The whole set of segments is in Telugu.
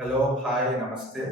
Hello, hi, namaste.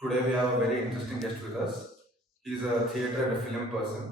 Today we have a very interesting guest with us. He's a theatre and a film person.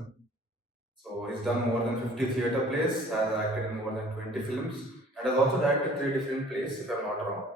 So he's done more than 50 theatre plays, has acted in more than 20 films, and has also directed three different plays, if I'm not wrong.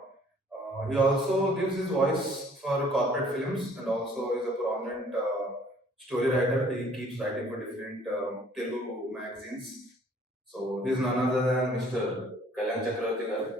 He also gives his voice for corporate films and also is a prominent story writer. He keeps writing for different Telugu magazines. So he's none other than Mr. Kalyan Chakravarti garu.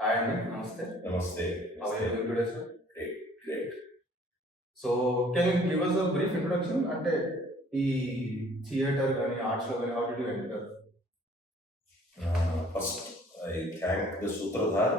Hi, Andy. Namaste. Namaste. How are you doing today, sir? Great, great. So can you give us a brief introduction అంటే ఈ థియేటర్ కానీ ఆర్ట్స్లో కానీ how did you enter? First, I thank the Sutradhar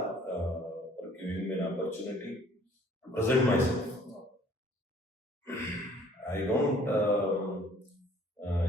for giving me an opportunity to present myself. I don't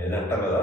ఏదంటారు కదా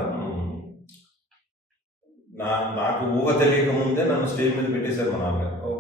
నాకు ఊహ తెలియక ముందే నన్ను స్టేజ్ మీద పెట్టేశారు మా నాన్నగారు.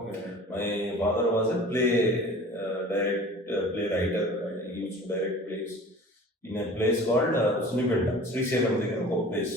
My father was a play writer. He used to direct plays in a place called Sunipeta, Srisailam దగ్గర ఒక ప్లేస్.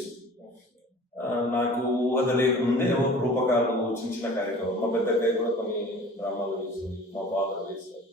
నాకు ఊహ తెలియకముందే రూపకాలు చిన్న చిన్న కార్యక్రమం, మా పెద్దకాయ కూడా కొన్ని డ్రామాలు వేసింది, మా ఫాదర్ వేశారు.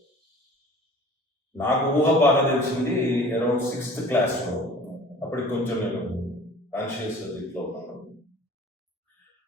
నాకు ఊహ బాగా తెలిసింది అరౌండ్ 6th క్లాస్లో. అప్పటికి కొంచెం నేను కాన్షియస్ దీంట్లో ఉన్నాను.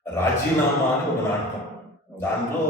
రాజీనామా అని ఒక నాటకం, దాంట్లో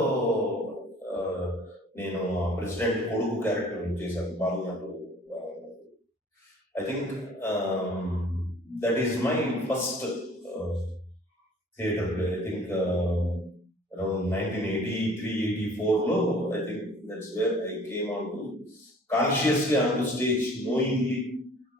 నేను ప్రెసిడెంట్ కొడుకు క్యారెక్టర్ చేశాను, బాలునటుడు. I think that is my first theatre play. I think around 1983-84లో I think that's where I came on to consciously on to stage, knowingly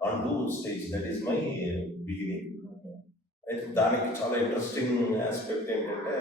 on to stage. That is my beginning. అయితే దానికి చాలా ఇంట్రెస్టింగ్ ఆస్పెక్ట్ ఏంటంటే,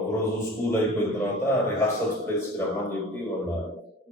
ఒకరోజు స్కూల్ అయిపోయిన తర్వాత రిహార్సల్స్ ప్లేస్కి రమ్మని చెప్పి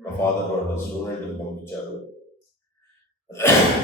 మా ఫాదర్ వాళ్ళ స్టూడెంట్ని పంపించారు.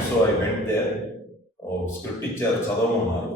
So I went there. Script ఇచ్చారు, చదవమన్నారు.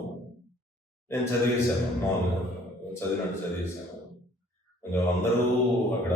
నేను చదివేశాను, మామూలుగా చదివినట్టు చదివేశాను. ఇంకా అందరూ అక్కడ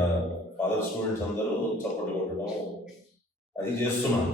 ఫాదర్ స్టూడెంట్స్ అందరూ చప్పట్లు కొట్టడం అది చేస్తున్నాను.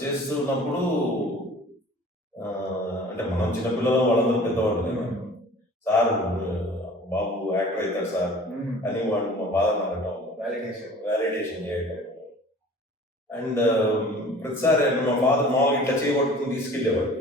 చేస్తున్నప్పుడు అంటే మనం చిన్నపిల్లలు, వాళ్ళందరూ పెద్దవాళ్ళు కదా. సార్ బాబు యాక్టర్ అవుతారు సార్ అని వాళ్ళు మా ఫాదర్ అనడం, వ్యాలిడేషన్ చేయడం. అండ్ ప్రతిసారి మా ఫాదర్ మామూలుగా ఇట్లా చేయబట్టుకుని తీసుకెళ్ళేవాడు.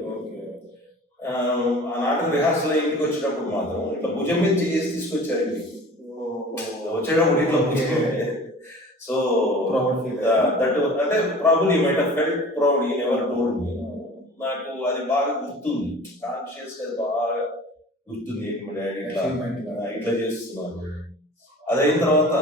ఆ నాటకం రిహార్సల్ ఇంటికి వచ్చినప్పుడు మాత్రం ఇట్లా భుజం మీద చేసి తీసుకొచ్చారు ఇంటికి. వచ్చేటప్పుడు ఇట్లా భుజం. సో దట్ అంటే probably might have felt proud, he never told me. నాకు అది బాగా గుర్తుంది, కాన్షియస్గా అది బాగా గుర్తుంది. మా డాడీ ఇట్లా చేస్తున్నారు. అది అయిన తర్వాత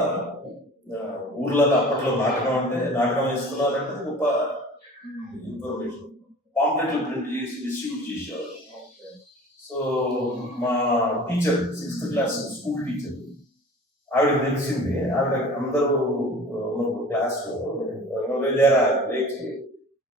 ఊర్లలో అప్పట్లో నాటకం వేస్తున్నారంటే గొప్ప ఇన్ఫర్మేషన్. పాంప్లెట్లు ప్రింట్ చేసి డిస్ట్రిబ్యూట్ చేసేవారు. సో మా teacher, 6th class school teacher, ఆవిడకి తెలిసింది. ఆవిడ అందరూ క్లాస్లో లేరా లేచి,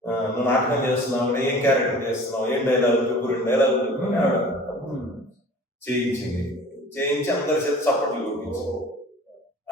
నువ్వు నాటకం చేస్తున్నావు, ఏం క్యారెక్టర్ చేస్తున్నావు, ఏం డైలాగులు చెప్పు, 2 డైలాగులు చెప్పు అని ఆవిడ చేయించి అందరి చేత చప్పట్లు కొట్టించింది.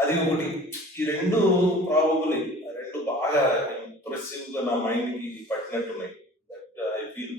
అది ఒకటి. ఈ రెండు ప్రాబబుల్లీ బాగా ఇంప్రెసివ్గా నా మైండ్కి పట్టినట్టున్నాయి. That I feel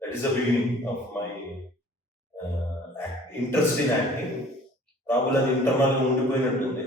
that is the beginning of my interest in acting. Probably అది ఇంటర్నల్గా ఉండిపోయినట్టుంది.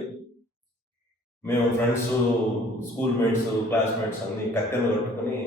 మేము ఫ్రెండ్స్, స్కూల్ మేట్స్, క్లాస్మేట్స్ అన్ని కత్తెలు కట్టుకొని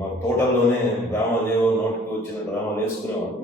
మా తోటల్లోనే డ్రామాలు ఏవో నోటికి వచ్చిన డ్రామాలు వేసుకునేవాడు.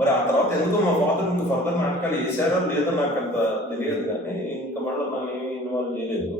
మరి ఆ తర్వాత ఎందుకో మా ఫాదర్ ఇంకా ఫర్దర్ నాటకాలు వేసారో లేదో నాకు అంత తెలియదు, కానీ ఇంకా మళ్ళీ నన్ను ఏమీ ఇన్వాల్వ్ చేయలేదు.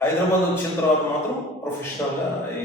హైదరాబాద్ వచ్చిన తర్వాత మాత్రం ప్రొఫెషనల్గా I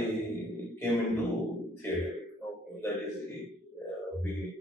came in to theatre. That is the beginning.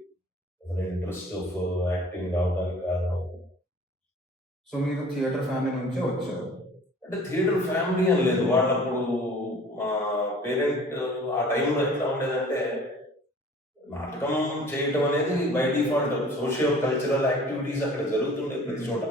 Interest of acting రావడానికి కారణం. సో మీరు థియేటర్ ఫ్యామిలీ నుంచే వచ్చారు? అంటే థియేటర్ ఫ్యామిలీ అని లేదు. వాళ్ళప్పుడు మా పేరెంట్ ఆ టైంలో ఎట్లా ఉండేదంటే, నాటకం చేయటం అనేది by default socio cultural activities అక్కడ జరుగుతుండే ప్రతి చోట.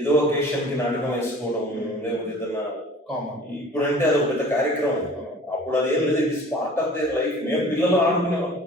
ఏదో ఒకేషన్కి నాటకం వేసుకోవడం, లేకపోతే ఏదన్నా కామన్. ఇప్పుడంటే అది ఒక పెద్ద కార్యక్రమం. అప్పుడు అదేం లేదు, it is part of their life. మేము పిల్లలు ఆడుకునేవాళ్ళం.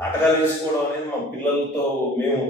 నాటకాలు వేసుకోవడం అనేది మా పిల్లలతో, మేము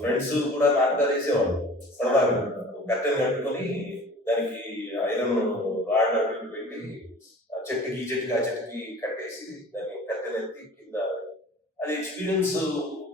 ఫ్రెండ్స్ కూడా నాటకాలు వేసేవాళ్ళం సరదాగా. కట్టెను కట్టుకొని దానికి ఐరన్ రాడ్ అవి పెట్టి చెట్టుకి ఆ చెట్టుకి కట్టేసి దాన్ని కట్టెనెత్తి కింద, అది ఎక్స్పీరియన్స్.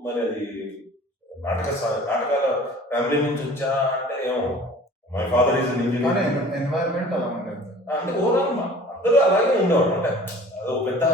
మరి అది నాటకాల ఫ్యామిలీ నుంచి వచ్చా అంటే ఏమో my father is engineer. Environment అలా ఉండేది. అంటే ఓవరాల్ అందరూ అలాగే ఉండేవాడు. అంటే అదో పెద్ద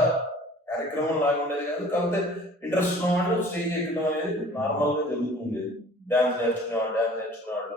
కార్యక్రమం లాగా ఉండేది కాదు. కాకపోతే ఇంట్రెస్ట్ ఉన్నవాళ్ళు స్టేజ్ ఎక్కడం అనేది నార్మల్గా జరుగుతూ ఉండేది. డ్యాన్స్ నేర్చుకునేవాడు,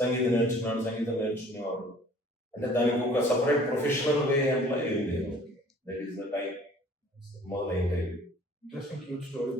సంగీతం నేర్చుకునేవాడు. అంటే దానికి ఒక సపరేట్ ప్రొఫెషనల్ వే అట్లా ఏం లేదు. దట్ ఈస్ ద టైం మొదలైంది. Interesting cute story.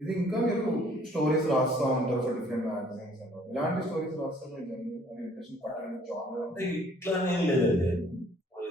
ఇది ఇంకా మీరు స్టోరీస్ రాస్తూ ఉంటారు ఫర్ డిఫరెంట్ మ్యాగజైన్స్. ఇలాంటి స్టోరీస్ రాస్తారు ఇంట్రెస్టింగ్ పట్టాలని జానర్ అంటే ఇట్లానే ఏం లేదండి.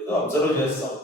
ఏదో అబ్జర్వ్ చేస్తాం.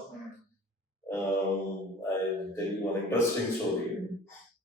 తెలుగు మన ఇంట్రెస్టింగ్ స్టోరీ.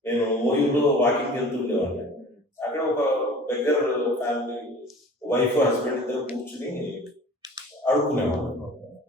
నేను ఓయూలో వాకింగ్ వెళ్తుండేవాడిని. అక్కడ ఒక బెగ్గర్ ఫ్యామిలీ వైఫ్ హస్బెండ్ ఇద్దరు కూర్చుని అడుక్కునేవాళ్ళు.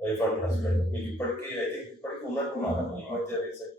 వైఫ్ అండ్ హస్బెండ్ మీకు ఇప్పటికీ ఇప్పటికీ ఉన్నట్టున్నారు. ఈ మధ్య రీసెంట్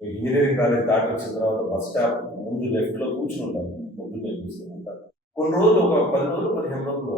ఇంజనీరింగ్ కాలేజ్ దాటి వచ్చిన తర్వాత బస్ స్టాప్ ముందు లెఫ్ట్ లో కూర్చుని ఉంటారు. పొద్దున్నే కూర్చుంటారు. కొన్ని రోజులు ఒక 10 రోజులు 15 రోజులు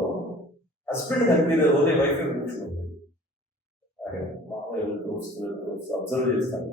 హస్బెండ్ కనిపించే ఓన్లీ వైఫ్ కూర్చుని ఉంటుంది. అబ్జర్వ్ చేస్తాను.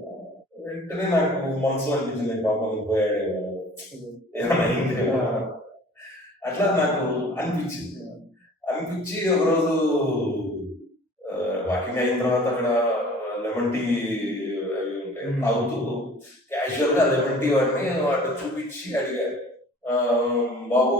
వెంటనే నాకు మనసులో అనిపించింది పాపం పోయాడే ఏమైనా అయిందేమో అట్లా నాకు అనిపించి ఒకరోజు వాకింగ్ అయిన తర్వాత అక్కడ లెమన్ టీ అవి ఉంటాయి తాగుతూ క్యాజువల్ గా లెమన్ టీ వాటిని చూపించి అడిగారు, బాబు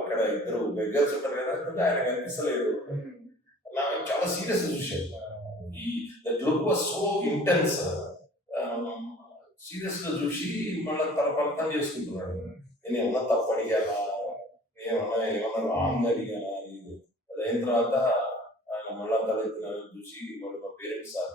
అక్కడ ఇద్దరు బెగ్గర్స్ ఉంటారు కదా ఆయన కనిపిస్తలేదు. నాకు చాలా సీరియస్ చూశాను. ఈ look was so intense. Serious గా చూసి మళ్ళీ తన పలతం చేసుకుంటున్నాడు. నేను ఏమన్నా తప్పు అడిగానా, ఏమన్నా రాంగ్ అడిగానా అని. అది అయిన తర్వాత ఆయన మళ్ళా తలెత్తినాను చూసి వాళ్ళు మా పేరెంట్స్ సార్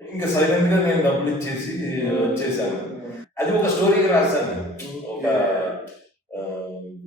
ఇంకా సైలెంట్ గా నేను డబ్బులు ఇచ్చేసి వచ్చేసాను. అది ఒక స్టోరీగా రాశాను.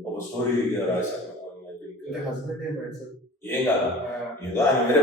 ఒక స్టోరీగా రాశాను. ఏం కాదు, ఏదో ఆయన వేరే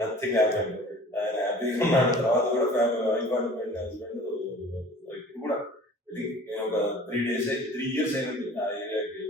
నథింగ్ హ్యాపెన్. ఆయన హ్యాపీగా ఉన్నాడు. తర్వాత కూడా ఫ్యామిలీ వైఫ్ అండ్ హస్బెండ్ ఇప్పుడు కూడా నేను ఒక 3 years అయింది ఆ ఏరియాకి.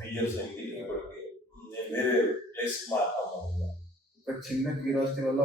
3 years అయింది. ఇప్పటికి నేను వేరే ప్లేస్ మాట్లాడుతున్నాను. చిన్న క్యూరియాసిటీ వల్ల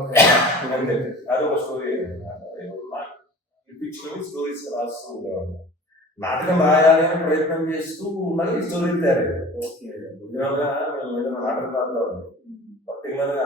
అది ఒక స్టోరీ. పిక్చర్ స్టోరీస్ రాస్తూ ఉండేవాడు. నాటకం రాయాలి అని ప్రయత్నం చేస్తూ మళ్ళీ స్టోరీ తయారయ్యారు. గుజరాత్గా మేము వెళ్ళిన నాటకాల్లో పర్టికులర్ గా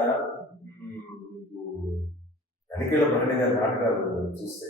కనికేల భరణి గారి నాటకాలు చూస్తే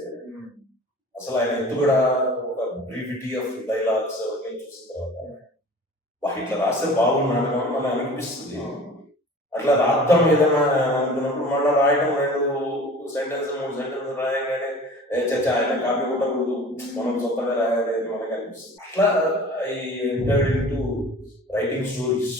అసలు ఆయన ఎత్తు కూడా ఒక బ్రీవిటీ ఆఫ్ డైలాగ్స్ అవన్నీ చూసిన తర్వాత ఇట్లా రాస్తే బాగున్నాను అని మనం అనిపిస్తుంది. అట్లా రాద్దాం ఏదైనా అనుకున్నప్పుడు మళ్ళీ రాయడం 2 సెంటెన్స్ 3 సెంటెన్స్ రాయగానే చచ్చా ఆయన కాపీ కొట్టకూడదు, మనం సొంతంగా రాయాలి మనకు అనిపిస్తుంది. అట్లా I entered into writing stories.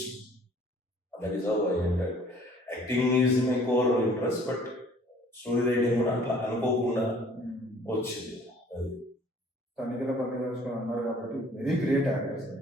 That is how I entered. Acting is my core interest, but story writing కూడా అట్లా అనుకోకుండా వచ్చింది. అది కనికల పర్ణి అన్నారు కాబట్టి very great actor sir.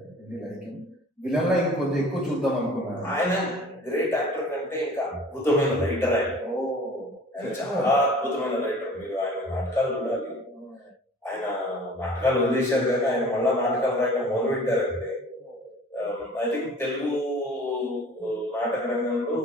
Villain లా ఇంకొద్ది ఎక్కువ చూద్దాం అనుకున్నాను. ఆయన గ్రేట్ యాక్టర్ కంటే ఇంకా అద్భుతమైన రైటర్. ఆయన చాలా అద్భుతమైన రైటర్. మీరు ఆయన నాటకాలు చూడాలి. ఆయన నాటకాలు వదిలేశారు కానీ ఆయన మళ్ళా నాటకాలు రాయడం మొదలుపెట్టారంటే ఐ థింక్ తెలుగు నాటక రంగంలో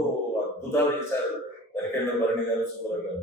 అద్భుతాలు చేశారు. కనికేల భరణి గారు, సుబ్బరావు గారు.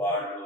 వాళ్ళు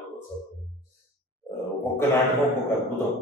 ఒక్కొక్క నాటకం ఒక్కొక్క అద్భుతం.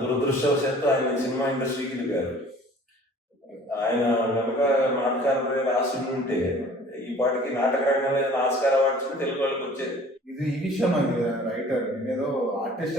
దురదృష్టవశాత్తు ఆయన సినిమా ఇండస్ట్రీకి వెళ్ళారు. ఆయన కనుక నాటకాలు రాసి ఉంటే ఈ పాటికి నాటక రంగంలో ఆస్కార్ అవార్డ్స్ తెలుగు వాళ్ళకి వచ్చేది. ఇది ఈ విషయం రైటర్ ఏదో ఆర్టిస్ట్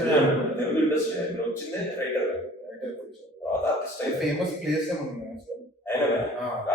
తెలుగు ఇండస్ట్రీ వచ్చిందే రైటర్. తర్వాత ఆర్టిస్ట్ ఫేమస్ ప్లేస్ ఆయన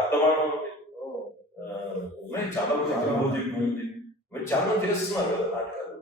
అర్థమానం ఉన్నాయి. చాలా మంది మీరు చాలా మంది చేస్తున్నారు కదా నాటకాలు.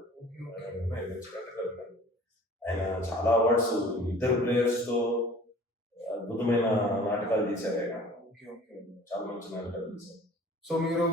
ఆయన చాలా అవార్డ్స్ 2 players తో అద్భుతమైన నాటకాలు తీశారు. ఆయన చాలా మంచి నాటకాలు తీశారు. సో మీరు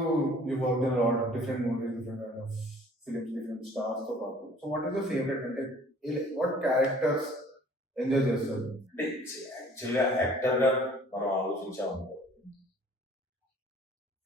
you work in lot different movies, different kind of films, different stars తో పాటు. So what is your favourite, అంటే వాట్ క్యారెక్టర్స్ ఎంజాయ్ చేస్తారు? అంటే యాక్చువల్గా యాక్టర్ గా మనం ఆలోచించాము.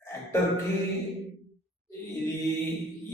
యాక్టర్ కి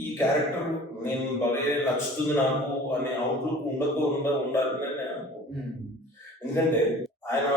ఈ క్యారెక్టర్ నేను భలే నచ్చుతుంది నాకు అనే అవుట్లుక్ ఉండాలని నేను అనుకుంటున్నాను. ఎందుకంటే ఆయన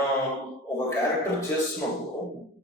ఒక క్యారెక్టర్ చేస్తున్నప్పుడు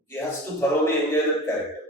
he has to thoroughly enjoy that character.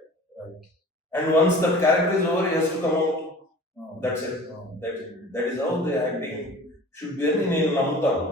And once that character is over, he has to come out. That's it. That is how the acting should be అని నేను నమ్ముతాను.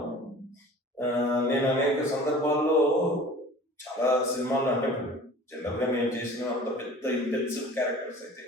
నేను అనేక సందర్భాల్లో చాలా సినిమాలు అంటే జనరల్గా నేను చేసిన అంత పెద్ద ఇంటెన్సివ్ క్యారెక్టర్స్ అయితే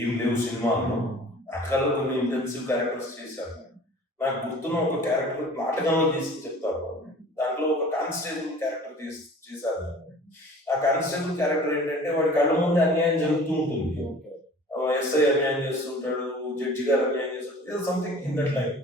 ఏం లేవు సినిమాల్లో. నాటకాల్లో కొన్ని ఇంటెన్సివ్ క్యారెక్టర్స్ చేశాను. నాకు గుర్తున్న ఒక క్యారెక్టర్ నాటకంలో చేసి చెప్తాను. దాంట్లో ఒక కానిస్టేబుల్ క్యారెక్టర్ చేశాను. ఆ కానిస్టేబుల్ క్యారెక్టర్ ఏంటంటే వాడి కళ్ళ ముందు అన్యాయం జరుగుతూ ఉంటుంది. ఎస్ఐ అన్యాయం చేస్తుంటాడు, జడ్జి గారు అన్యాయం చేస్తుంటాడు, సంథింగ్ ఇన్ దట్ లైన్.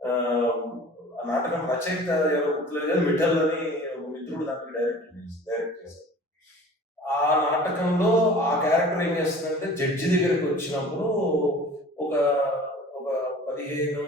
ఆ నాటకం రచయిత ఎవరో గుర్తులేదు కానీ మిఠల్ అని ఒక మిత్రుడు దానికి డైరెక్ట్ చేశారు. ఆ నాటకంలో ఆ క్యారెక్టర్ ఏం చేస్తుందంటే జడ్జి దగ్గరికి వచ్చినప్పుడు ఒక ఒక 15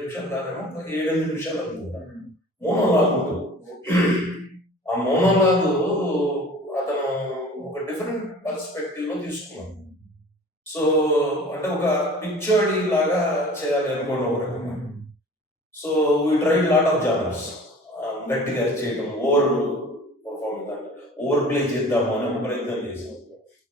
నిమిషాలు కాదేమో 7-8 నిమిషాలు అనుకుంటాను మోనోలాగ్ ఉంటుంది. ఆ మోనోలాగ్ అతను ఒక డిఫరెంట్ పర్స్పెక్టివ్ లో తీసుకున్నాను. సో అంటే ఒక పిక్చర్డీ లాగా చేయాలి అనుకోండి ఒక రకంగా. So we tried lot of genres. గట్టిగా చేయడం, ఓవర్ ప్లే చేద్దాము అని ఒక ప్రయత్నం చేసాం.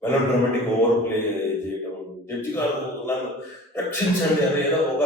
మెలో డ్రామాటిక్ ఓవర్ ప్లే చేయడం, జడ్జి గారు నన్ను రక్షించండి అని ఏదో ఒక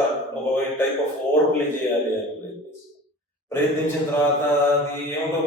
టైప్ ఆఫ్ ఓవర్ ప్లే చేయాలి అని ప్రయత్నించిన తర్వాత అది ఏమిటో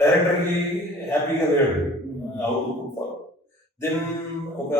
డైరెక్టర్కి హ్యాపీగా లేడు అవుట్పుట్ ఫార్. దెన్ ఒక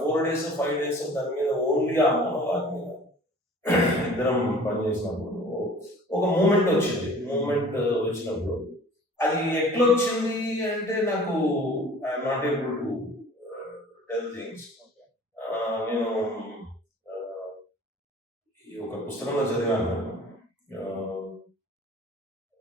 4 days 5 days దాని మీద ఓన్లీ ఆ మోనోలాగ్ మీద ఇద్దరం పనిచేసినప్పుడు ఒక మూమెంట్ వచ్చినప్పుడు అది ఎట్లా వచ్చింది అంటే నాకు I'm not able to tell things. నేను ఈ ఒక పుస్తకంలో చదివాను,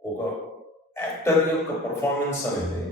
ఒక యాక్టర్ యొక్క పర్ఫార్మెన్స్ అనేది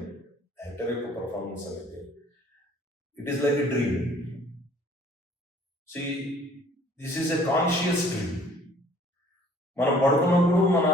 it is like a dream. This is a conscious dream. మనం పడుకున్నప్పుడు మన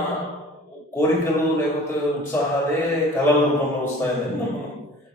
కోరికలు లేకపోతే ఉత్సాహాలే కళల రూపంలో వస్తాయని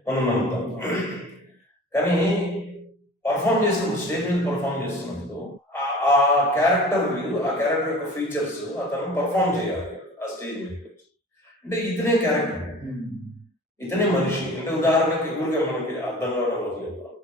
మనం నమ్ముతాం. కానీ స్టేజ్ మీద పర్ఫామ్ చేస్తున్నప్పుడు ఆ క్యారెక్టర్ యొక్క ఫీచర్స్ అతను పర్ఫామ్ చేయాలి ఆ స్టేజ్ మీద. అంటే ఇతనే క్యారెక్టర్, ఇతనే మనిషి. అంటే ఉదాహరణకి ఊరికే మనకి అర్థం కావడం కోసం చెప్తాను.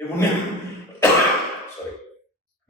ఇప్పుడు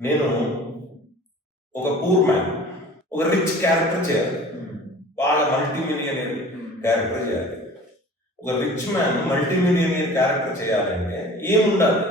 నేను ఒక పూర్ మ్యాన్ ఒక రిచ్ క్యారెక్టర్ చేయాలి, బాగా మల్టీమిలియనర్ క్యారెక్టర్ చేయాలి. ఒక రిచ్ మ్యాన్ మల్టీమిలియనర్ క్యారెక్టర్ చేయాలంటే ఏముండాలి?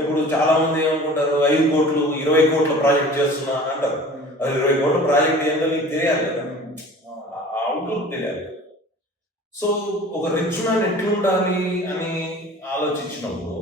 ఇప్పుడు చాలా మంది ఏమనుకుంటారు, 5 కోట్లు 20 కోట్ల ప్రాజెక్ట్ చేస్తున్నా అంటారు. అది 20 కోట్ల ప్రాజెక్ట్ ఏంటో నీకు తెలియాలి కదా, అవుట్లుక్ తెలియాలి. సో ఒక రిచ్ మ్యాన్ ఎట్లుండాలి అని ఆలోచించినప్పుడు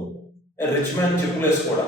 రిచ్ మ్యాన్ చెప్పులు వేసుకోవడా,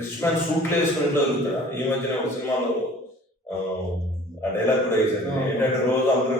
రిచ్ మ్యాన్ సూట్లు వేసుకుని ఇంట్లో దొరుకుతాడా? ఈ మధ్యన ఒక సినిమాలో ఆ డైలాగ్ కూడా వేసారు ఏంటంటే, రోజు అందరూ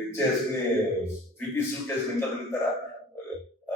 రిచ్ వేసుకుని 3 piece సూట్ వేసుకుని ఇంట్లో తిరుగుతారా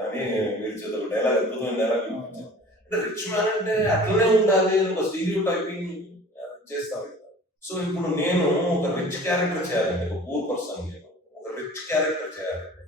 అని మీరు ఒక డైలాగ్, అద్భుతమైన డైలాగ్. అంటే రిచ్ మ్యాన్ అంటే అట్లనే ఉండాలి ఒక స్టీరియో టైపింగ్ చేస్తారు. సో ఇప్పుడు నేను ఒక రిచ్ క్యారెక్టర్ చేయాలంటే, ఒక పూర్ పర్సన్ ఒక రిచ్ క్యారెక్టర్ చేయాలంటే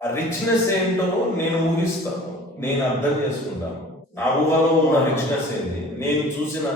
ఆ రిచ్నెస్ ఏంటో నేను ఊహిస్తాను, నేను అర్థం చేసుకుంటాను. నా ఊహలో ఉన్న రిచ్నెస్ ఏంటి, నేను చూసిన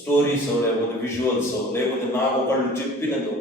స్టోరీస్ లేకపోతే విజువల్స్ లేకపోతే నాకు ఒకళ్ళు చెప్పినదో.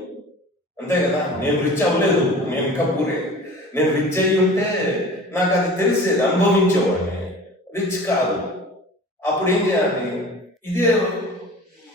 అంతే కదా, నేను రిచ్ అవ్వలేదు, నేను ఇంకా పూరే. నేను రిచ్ అయ్యి ఉంటే నాకు అది తెలిసేది, అనుభవించేవాడిని. రిచ్ కాదు. అప్పుడు ఏం చేయాలి? ఇదే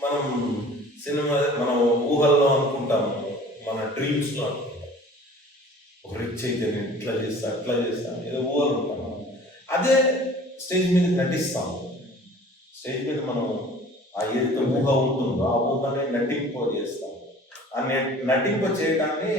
మనం ఊహల్లో అనుకుంటాము, మన డ్రీమ్స్లో అనుకుంటాం. ఒక రిచ్ అయితే నేను ఇట్లా చేస్తా అట్లా చేస్తా ఏదో ఊహలు ఉంటాము. అదే స్టేజ్ మీద నటిస్తాము. స్టేజ్ మీద మనం ఆ ఏదైతే ఊహ ఉంటుందో ఆ ఊహనే నటింప చేస్తాము. ఆ నటింప చేయడాన్ని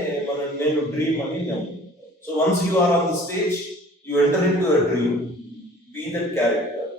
నేను డ్రీమ్ అని నమ్ముతాను. So once you are on the stage, you enter into your dream, be that character,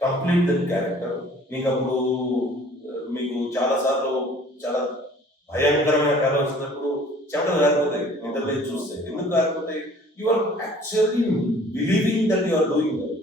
complete that character. మీకు చాలాసార్లు చాలా భయంకరమైన కళ వచ్చినప్పుడు చెమటలు కారిపోతాయి, నిద్రలేసి చూస్తే. ఎందుకు కారిపోతాయి? You are actually believing that you are doing that.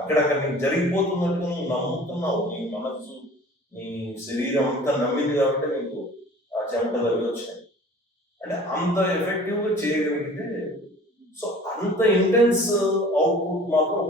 అక్కడ నీకు జరిగిపోతున్నట్టుగా నువ్వు నమ్ముతున్నావు. నీ మనస్సు, నీ శరీరం అంతా నమ్మింది కాబట్టి నీకు ఆ చెమటలు అవి వచ్చాయి. అంటే అంత ఎఫెక్టివ్గా చేయగలిగితే, సో అంత ఇంటెన్స్ అవుట్పుట్ మాత్రం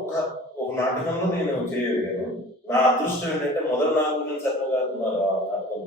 ఒక నాటకంలో నేను చేయగలిగాను. నా అదృష్టం ఏంటంటే మొదటి నాగభూషణ శర్మ గారు ఉన్నారు ఆ నాటకం.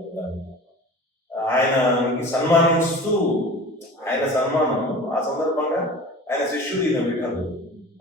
ఆయనకి సన్మానిస్తూ, ఆయన సన్మానం ఆ సందర్భంగా ఆయన శిష్యుడు ఈయన విఠల్.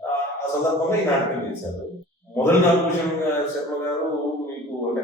ఆ ఆ సందర్భంగా ఈ నాటకం చేశారు. మొదలు నాగభూషణ్ శర్మ గారు మీకు అంటే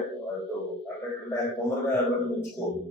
ఆయన తొందరగా ఎవరిని మెచ్చుకోరు.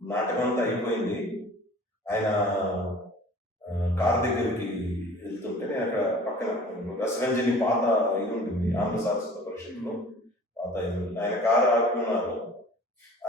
నాటకం అంతా అయిపోయింది. ఆయన కార్ దగ్గరికి వెళ్తుంటే నేను అక్కడ పక్కన రసరంజని పాత ఇది ఉంటుంది ఆంధ్ర సాంస్కృతిక పరిషత్తులో పాత ఇది ఉంటుంది. ఆయన కారు ఆపుకున్నారు.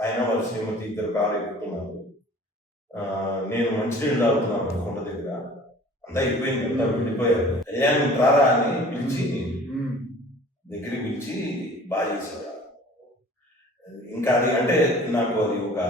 ఆయన వాళ్ళ శ్రీమతి ఇద్దరు కారు ఎక్కుతున్నారు. నేను మంచినీళ్ళు తాగుతున్నాను కొండ దగ్గర. అంతా అయిపోయింది, అంతా వెళ్ళిపోయారు. కళ్యాణ్ రారా అని పిలిచి దగ్గరికి పిలిచి బాగా చేశారు. ఇంకా అది అంటే నాకు అది ఒక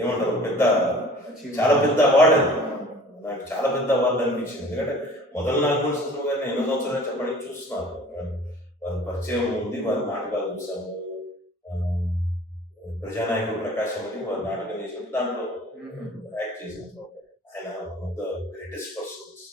ఏమంటారు పెద్ద చాలా పెద్ద అవార్డు అది. నాకు చాలా పెద్ద అవార్డు అనిపించింది. ఎందుకంటే మొదలు నాగభూషణ గారిని ఎన్నో సంవత్సరాలు చెప్పడానికి చూస్తున్నాను. వారి పరిచయం ఉంది, వారి నాటకాలు చూసాము. ప్రజానాయకుడు ప్రకాశం అని వారి నాటకం చేసినప్పుడు దాంట్లో యాక్ట్ చేశాను. ఆయన గ్రేటెస్ట్ పర్సన్స్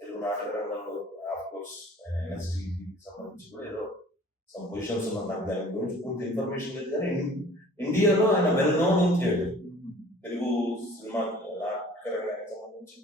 తెలుగు నాటక రంగంలో ఆఫ్ కోర్స్ ఆయన ఎన్ఎస్టీకి సంబంధించి కూడా ఏదో సమ్ పొజిషన్స్ ఉన్న నాకు దాని గురించి పూర్తి ఇన్ఫర్మేషన్ లేదు. కానీ ఇండియాలో ఆయన well known in theatre, Telugu cinema నాటక రంగానికి సంబంధించి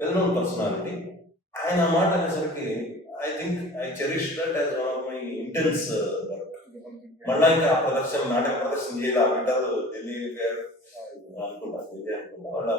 వెల్ నోన్ పర్సనాలిటీ. ఆయన మాట అనేసరికి I think I cherish that as one of my intense work. మళ్ళా ఇంకా ఆ ప్రదర్శన నాటక ప్రదర్శన చేయాలి, ఆ బిడ్డలు ఢిల్లీ అనుకుంటా వాళ్ళ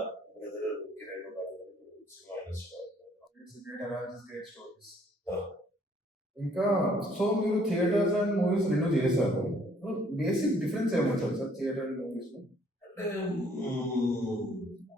సినిమా ఇండస్ట్రీ. ఇంకా సో మీరు థియేటర్స్ అండ్ మూవీస్ రెండు చేశారు. బేసిక్ డిఫరెన్స్ ఏమంటారు సార్ థియేటర్ అండ్ మూవీస్? అంటే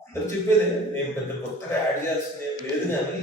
అందరు చెప్పేదే, నేను పెద్ద కొత్తగా యాడ్ చేయాల్సింది ఏం లేదు. కానీ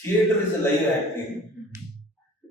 థియేటర్ ఇస్ లైవ్ యాక్టింగ్.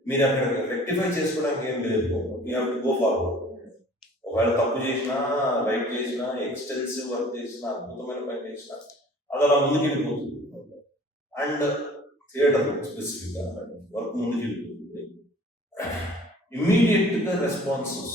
మీరు అక్కడ రెక్టిఫై చేసుకోవడానికి ఏం లేదు. You have to go forward. ఒకవేళ తప్పు చేసినా, రైట్ చేసినా, ఎక్స్టెన్సివ్ వర్క్ చేసినా, అద్భుతమైన పని చేసినా అది అలా ముందుకు వెళ్ళిపోతుంది. అండ్ థియేటర్ స్పెసిఫిక్గా వర్క్ ముందుకు వెళ్ళిపోతుంది. ఇమ్మీడియట్గా రెస్పాన్సెస్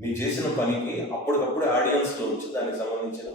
మీరు చేసిన పనికి అప్పటికప్పుడు ఆడియన్స్లో వచ్చి దానికి సంబంధించిన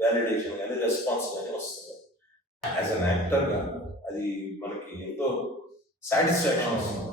వ్యాలిడేషన్ కానీ రెస్పాన్స్ కానీ వస్తుంది. యాజ్ అన్ యాక్టర్గా అది మనకి ఎంతో సాటిస్ఫాక్షన్ వస్తుంది.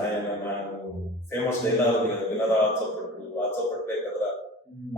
ఆయన ఫేమస్ డైలాగ్ వినరా వాట్సప్పట్లే కదరా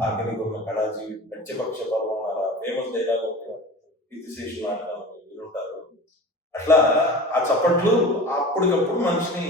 ఆఖరికి ఉన్న కళాజీ పంచపక్ష పర్వం అలా ఫేమస్ డైలాగ్ కీర్తిశేషు నాటకం వినుంటారు. అట్లా ఆ చప్పట్లు అప్పటికప్పుడు మనిషిని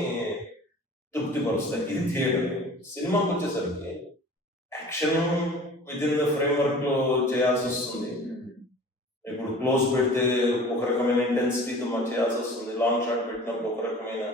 తృప్తిపరుస్తాయి. ఇది థియేటర్. సినిమాకి వచ్చేసరికి action with in the frame work లో చేయాల్సి వస్తుంది. ఇప్పుడు క్లోజ్ పెడితే ఒక రకమైన ఇంటెన్సిటీతో మనం చేయాల్సి వస్తుంది. లాంగ్ షాట్ పెట్టినప్పుడు ఒక రకమైన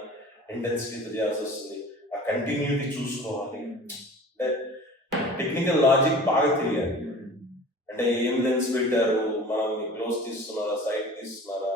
ఇంటెన్సిటీతో చేయాల్సి వస్తుంది. ఆ కంటిన్యూటీ చూసుకోవాలి. అంటే టెక్నికల్ లాజిక్ బాగా తెలియాలి. అంటే ఏం లెన్స్ పెట్టారు, మనల్ని క్లోజ్ తీస్తున్నారా, సైడ్ తీస్తున్నారా,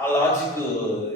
ఆ లాజిక్.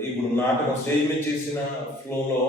ఇప్పుడు నాటకం స్టేజ్ మీద చేసిన ఫ్లోలో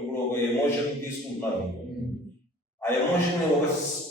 ఇప్పుడు ఒక ఎమోషన్ తీసుకుంటున్నారు. ఆ ఎమోషన్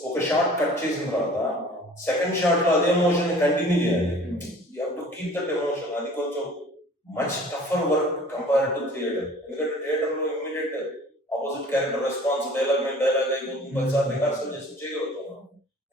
ఒక షాట్ కట్ చేసిన తర్వాత సెకండ్ షాట్ లో అదే ఎమోషన్ కంటిన్యూ చేయాలి. You have to keep that emotion. అది కొంచెం much టఫర్ work compare to theatre. ఎందుకంటే థియేటర్ లో immediate opposite character response, dialogue మీద డైలాగ్ అయిపోతుంది, 10 సార్లు రిహార్సల్ చేసి చేయగలుగుతున్నాం.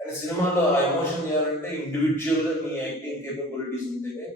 కానీ సినిమాలో ఆ ఎమోషన్ చేయాలంటే ఇండివిజువల్ గా నీ యాక్టింగ్ కేపబిలిటీస్ ఉంటేనే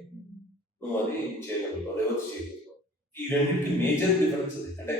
నువ్వు అది చేయగలుగుతావు, అది ఎవరు చేయగలుగుతావు. ఈ రెండింటికి మేజర్ డిఫరెన్స్ అది. అంటే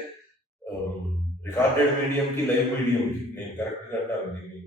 రికార్డెడ్ మీడియంకి లైవ్ మీడియంకి నేను కరెక్ట్గా అంటాను దీన్ని.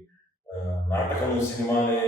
నాటకం సినిమా అనే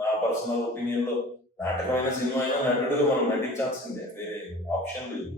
నా పర్సనల్ ఒపీనియన్ లో నాటకమైన సినిమా అయినా నటుడుగా మనం నటించాల్సిందే, వేరే ఆప్షన్ లేదు.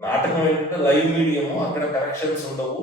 నాటకం ఏంటంటే లైవ్ మీడియం, అక్కడ కరెక్షన్స్ ఉండవు,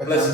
ప్లస్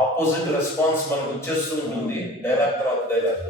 ఆపోజిట్ రెస్పాన్స్ మనకు వచ్చేస్తూ ఉంటుంది డైలాగ్ తర్వాత డైలాగ్.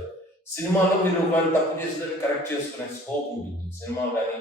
సినిమాలో మీరు ఒకవేళ తప్పు చేసేదాన్ని కరెక్ట్ చేసుకునే స్కోప్ ఉంటుంది. సినిమా కానీ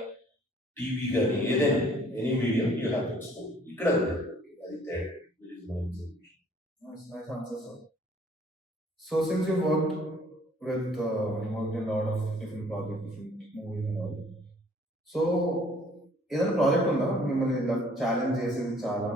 టీవీ కానీ ఏదైనా any medium you have to scope. ఇక్కడ అది తేడా. Nice answer, sir. So since you worked in a lot of different projects, different movies and all, so ఏదైనా ప్రాజెక్ట్ ఉందా మిమ్మల్ని ఇలా ఛాలెంజ్ చేసింది? చాలా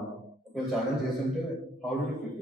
ఒకవేళ ఛాలెంజ్ చేస్తుంటే how do you feel?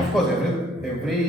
Of course every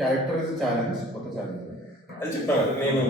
character is challenge, కొత్త ఛాలెంజ్. అది చెప్పాను, నేను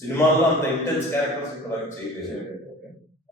సినిమాల్లో అంత ఇంటెన్స్ క్యారెక్టర్స్ ఇప్పుడు చేయలేదు.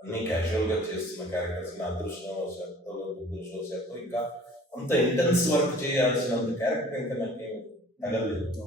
అన్ని క్యాజువల్ గా చేస్తున్న క్యారెక్టర్స్ నా అదృష్టవశాత్తు దురదృష్టవశాత్తు ఇంకా అంత ఇంటెన్స్ వర్క్ చేయాల్సినంత క్యారెక్టర్ ఇంకా నాకేం తగలేదు.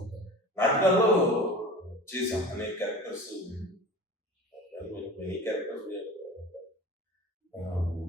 నాటకాల్లో చేసాం అనేక characters, many characters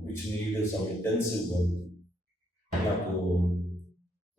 which need some intensive work. నాకు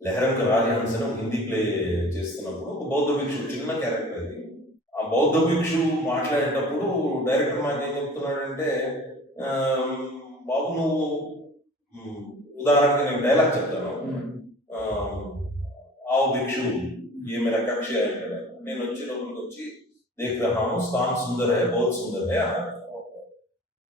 లెహరంక రాజహంసనం హిందీ ప్లే చేస్తున్నప్పుడు ఒక బౌద్ధ భిక్షు చిన్న క్యారెక్టర్ అది. ఆ బౌద్ధ భిక్షు మాట్లాడేటప్పుడు డైరెక్టర్ నాకేం చెప్తున్నాడంటే ఆ, బాబు నువ్వు ఉదాహరణకి నేను డైలాగ్ చెప్తాను. ఆ, आओ भिक्षु ये मेरा कक्ष है అంటాడు. నేను వచ్చి లోపలికి వచ్చి దేఖ్ రహా హూं స్థాన్ సుందర్ హై బహుత్ సుందర్ హై అన్నాడు.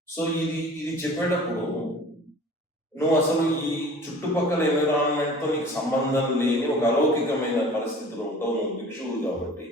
సో ఇది చెప్పేటప్పుడు నువ్వు అసలు ఈ చుట్టుపక్కల ఎన్విరాన్మెంట్తో నీకు సంబంధం లేని ఒక అలౌకికమైన పరిస్థితిలో ఉంటావు, నువ్వు భిక్షువు కాబట్టి,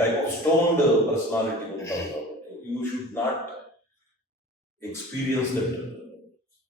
టైప్ ఆఫ్ స్టోన్డ్ పర్సనాలిటీ ఉంటావు కాబట్టి you should not experience that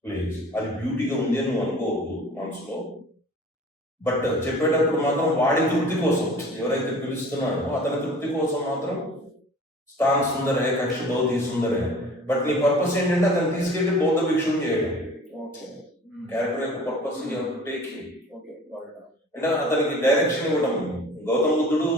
place. అది బ్యూటీగా ఉంది అని నువ్వు అనుకోవద్దు మనసులో. బట్ చెప్పేటప్పుడు మాత్రం వాడి తృప్తి కోసం, ఎవరైతే పిలుస్తున్నాడో అతని తృప్తి కోసం మాత్రం స్థాన్ సుందర్ హై కక్ష బౌద్ధి సుందర్ హై. బట్ నీ పర్పస్ ఏంటంటే అతను తీసుకెళ్ళి బౌద్ధ భిక్షుని చేయడం. క్యారెక్టర్ యొక్క పర్పస్ టేక్ అంటే అతనికి డైరెక్షన్ ఇవ్వడం. గౌతమ బుద్ధుడు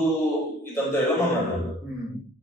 ఇతనితో వెళ్ళమన్నాడు.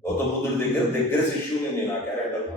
గౌతమ బుద్ధుడి దగ్గర శిష్యుని నేను ఆ క్యారెక్టర్.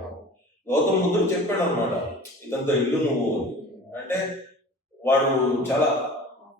గౌతమ బుద్ధుడు చెప్పాడు అనమాట, ఇతనితో ఇల్లు నువ్వు అంటే వాడు చాలా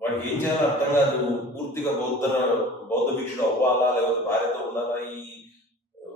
వాడికి ఏం చేయాలో అర్థం కాదు. పూర్తిగా బౌద్ధ భిక్షుడు అవ్వాలా లేకపోతే భార్యతో ఉండాలా, ఈ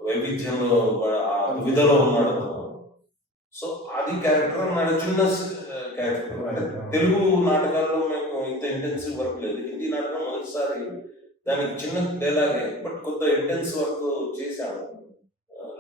వైవిధ్యంలో ఆ విధలో ఉన్నాడు. సో అది క్యారెక్టర్ అన్నాడు. చిన్న క్యారెక్టర్. అంటే తెలుగు నాటకాల్లో మేము ఇంత ఇంటెన్సివ్ వర్క్ లేదు. హిందీ నాటకం మొదటిసారి దానికి చిన్న డైలాగే బట్ కొంత ఇంటెన్స్ వర్క్ చేశాను.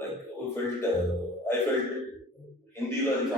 లైక్ ఐ ఫెల్ట్ హిందీలో అది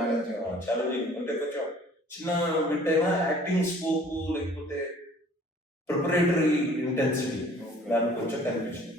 ఛాలెంజింగ్. అంటే కొంచెం చిన్న బిట్ అయినా యాక్టింగ్ స్కోప్ లేకపోతే ప్రిపరేటరీ ఇంటెన్సిటీ దానికి కొంచెం కనిపించింది.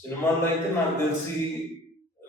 సినిమాల్లో అయితే నాకు తెలిసి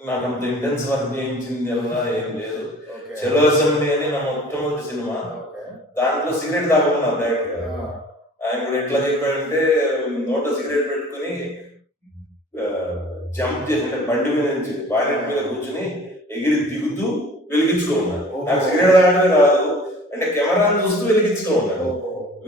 నాకు అంత ఇంటెన్స్ వర్క్ చేయించింది ఎలా ఏం లేదు. చలో అసెంబ్లీ అని నా మొట్టమొదటి సినిమా. దాంట్లో సిగరెట్ తాగుతున్నారు డైరెక్టర్. ఆయన కూడా ఎట్లా చెప్పాడంటే నోట సిగరెట్ పెట్టుకుని జంప్ చేసి అంటే బండి మీద నుంచి బానెట్ మీద కూర్చుని ఎగిరి దిగుతూ వెలిగించుకోమన్నాడు. నాకు సిగరెట్ తాగడమే రాదు అంటే కెమెరాను చూస్తూ వెలిగించుకోమన్నాడు.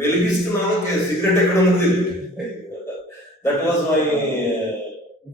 వెలిగిస్తున్నాను, సిగరెట్ ఎక్కడ ఉంది. దట్ వాజ్ మై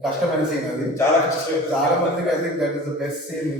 కష్టమైన సీన్ అది. చాలా కష్టం. చాలా మందికి I think that is the best scene.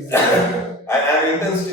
ఆయన ఇంటెన్సిటీ.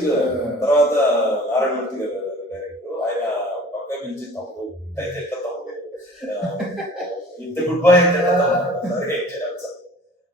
తర్వాత నారాయణమూర్తి గారు డైరెక్టర్, ఆయన పక్క పిలిచి తమ్ముడు అయితే ఎట్లా తమ్ముడు ఇంత గుడ్ బాయ్ అయితే సరే ఏం చేయాలి సార్.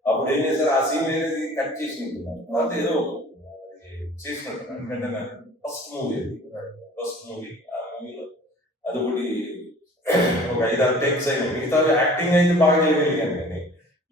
అప్పుడు ఏం చేశారు, ఆ సీన్ అనేది కట్ చేసి ఉంటున్నారు. తర్వాత ఏదో చేసినట్టు. ఎందుకంటే నాకు ఫస్ట్ మూవీ ఆ మూవీలో అది ఒకటి ఒక 5-6 టేక్స్ అయినా. మిగతా యాక్టింగ్ అయితే బాగా చేయగలిగాను కానీ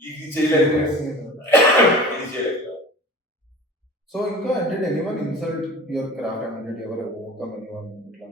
ఇది చేయలేదు. సో ఇంకా did anyone insult your craft? I mean ఎవరు ఓవర్కమ్ ఎనీవన్ ఇట్లా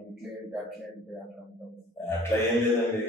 అట్లా ఏం లేదండి.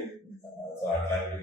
సో అట్లాంటి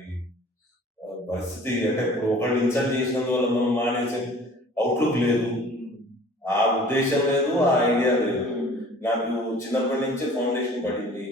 పరిస్థితి అంటే ఇప్పుడు ఒకళ్ళు ఇన్సల్ట్ చేసినందువల్ల మనం మానేసే అవుట్లుక్ లేదు, ఆ ఉద్దేశం లేదు, ఆ ఐడియా లేదు. నాకు చిన్నప్పటి నుంచి ఫౌండేషన్ పడింది.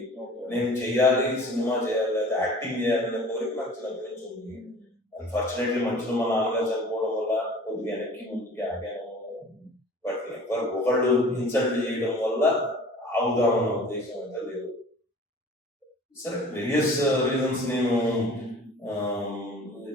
నేను చెయ్యాలి, సినిమా చేయాలి, లేదా యాక్టింగ్ చేయాలనే కోరిక నాకు చిన్నప్పటి నుంచి ఉంది. అన్ఫార్చునేట్లీ మధ్యలో మా నాన్నగారు చనిపోవడం వల్ల కొద్దిగా వెనక్కి ముందుకి ఆగాను. బట్ ఒకళ్ళు ఇన్సల్ట్ చేయడం వల్ల ఆగుదామన్న ఉద్దేశం అయితే లేదు. సరే వేరియస్ రీజన్స్ నేను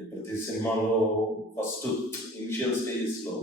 ప్రతి సినిమాలో ఫస్ట్ ఇనిషియల్ స్టేజెస్లో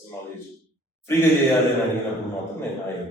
సినిమాలు చేసి ఫ్రీగా చేయాలి అని అడిగినప్పుడు మాత్రం నేను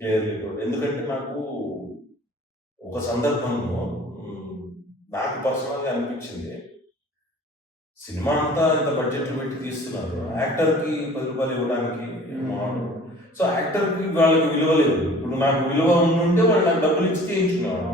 క్లియర్లీ. ఎందుకంటే నాకు ఒక సందర్భంలో నాకు పర్సనల్గా అనిపించింది, సినిమా అంతా ఇంత బడ్జెట్లు పెట్టి తీస్తున్నారు, యాక్టర్కి 10 రూపాయలు ఇవ్వడానికి సో యాక్టర్కి వాళ్ళకి విలువ లేదు. ఇప్పుడు నాకు విలువ ఉంటే వాళ్ళు నాకు డబ్బులు ఇచ్చి చేయించుకున్నాడు.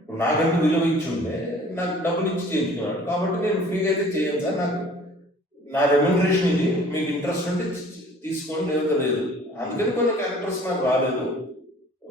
ఇప్పుడు నాకంటూ విలువ ఇచ్చి ఉంటే నాకు డబ్బులు ఇచ్చి చేయించుకున్నాడు. కాబట్టి నేను ఫ్రీగా అయితే చేయను సార్, నాకు నా రెమ్యునరేషన్ ఇది, మీకు ఇంట్రెస్ట్ ఉంటే తీసుకోండి లేకపోతే లేదు. అందుకని కొన్ని క్యారెక్టర్స్ నాకు రాలేదు.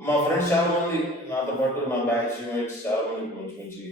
మా ఫ్రెండ్స్ చాలా మంది నాతో పాటు నా బ్యాచ్ మేట్స్ చాలా మంది మంచి మంచి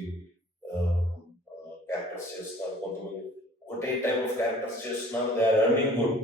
క్యారెక్టర్స్ చేస్తున్నారు. కొంతమంది ఒకటే టైప్ ఆఫ్ క్యారెక్టర్స్ చేస్తున్నారు. They are earning good.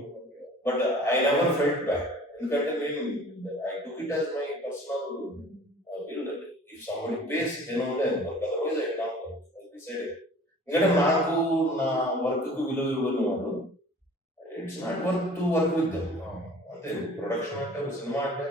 But I never felt back. ఎందుకంటే నేను I took it as my personal will. If somebody pays నేను అదర్వైజ్ ఐ నాట్ డిసైడెడ్. ఎందుకంటే నాకు నా వర్క్కు విలువ ఇవ్వని వాళ్ళు it's not work to work with them. అంతే. ప్రొడక్షన్ అంటే ఒక సినిమా అంటే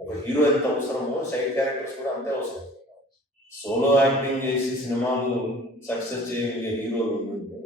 ఒక హీరో ఎంత అవసరమో సైడ్ క్యారెక్టర్స్ కూడా అంతే అవసరం. సోలో యాక్టింగ్ చేసి సినిమాలు సక్సెస్ చేయగలిగే హీరోలు ఉంటుంటే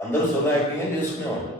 అందరూ సోలో యాక్టింగే చేసుకునేవాళ్ళు.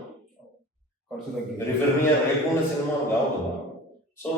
పెరిఫెర్నియా లేకుండా సినిమాలు కావు కదా. సో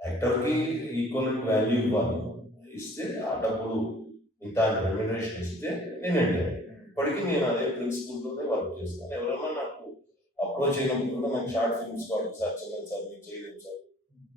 యాక్టర్కి ఈక్వల్ వాల్యూ ఇవ్వాలి. ఇస్తే ఆ డబ్బులు ఇంత రెమ్యునరేషన్ ఇస్తే నేను వెళ్ళాను. ఇప్పటికీ నేను అదే ప్రిన్సిపల్లోనే వర్క్ చేస్తాను. ఎవరైనా నాకు అప్రోచ్ అయినప్పుడు కూడా నాకు షార్ట్ ఫిల్మ్స్ కావాలి సార్, చిన్న సార్ మీరు చేయలేదు సార్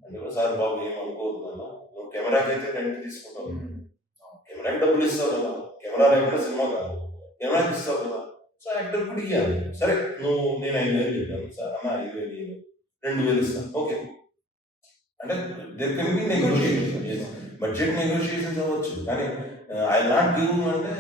అంటే కూడా సార్ బాబు ఏమనుకోవద్దు, నువ్వు కెమెరాకి అయితే రెంట్ తీసుకుంటావు, కెమెరాకి డబ్బులు ఇస్తావు కదా, కెమెరా లేకుండా సినిమా కాదు, కెమెరాకి ఇస్తావు కదా, సో యాక్టర్ కూడా ఇవ్వాలి. సరే నువ్వు నేను 5,000 చెప్పాను సార్, అన్న 5,000 ఇవ్వను, 2,000 ఇస్తాను, ఓకే. అంటే there can be negotiation, budget negotiations అవ్వచ్చు, కానీ ఐ నాట్ గివ్ అంటే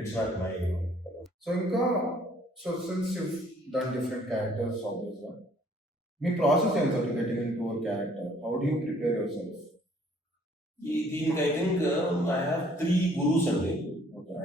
ఇట్స్ నాట్ మై. సో ఇంకా since you done different characters ఆబ్వియస్గా మీ ప్రాసెస్ ఏంటి sir getting in to a character? How do you prepare yourself? దీనికి I think I have 3 gurus అండి,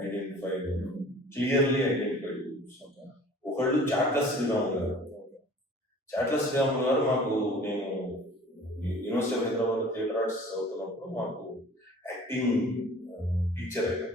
ఐడెంటిఫైడ్, క్లియర్లీ ఐడెంటిఫైడ్ గురూస్. ఒకళ్ళు చాట్ల శ్రీరాములు గారు. చాట్ల శ్రీరాములు గారు మాకు, నేను university of Hyderabad theatre arts చదువుతున్నప్పుడు మాకు యాక్టింగ్ టీచర్ అయ్యారు.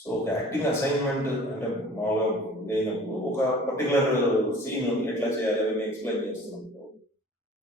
సో ఒక యాక్టింగ్ అసైన్మెంట్ అంటే మామూలుగా లేనప్పుడు ఒక పర్టికులర్ సీన్ ఎట్లా చేయాలి అని ఎక్స్ప్లెయిన్ చేస్తున్నప్పుడు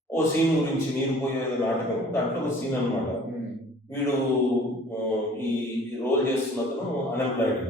ఓ సీన్ గురించి నేను పోయే నాటకం, దాంట్లో ఒక సీన్ అనమాట. వీడు ఈ రోల్ చేస్తున్నతను అన్ఎంప్లాయిడ్,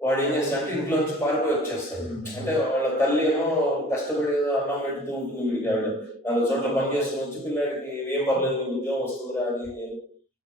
వాడు ఏం చేస్తాడంటే ఇంట్లో నుంచి పారిపోయి వచ్చేస్తాడు. అంటే వాళ్ళ తల్లి ఏమో కష్టపడి ఏదో అన్నం పెడుతూ ఉంటుంది వీడికి, ఆవిడ 4 చోట్ల పని చేసుకుని వచ్చి పిల్లడికి ఏం పర్లేదు ఉద్యోగం వస్తుందిరా అది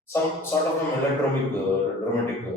some sort of dramatic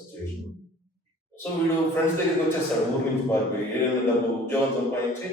situation. So వీడు ఫ్రెండ్స్ దగ్గరికి వచ్చేస్తాడు ఊరి నుంచి పారిపోయి, ఏదైనా డబ్బు ఉద్యోగం సంపాదించి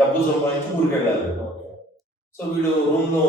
డబ్బులు సంపాదించి ఊరికి వెళ్ళాలి. సో వీడు రూమ్లో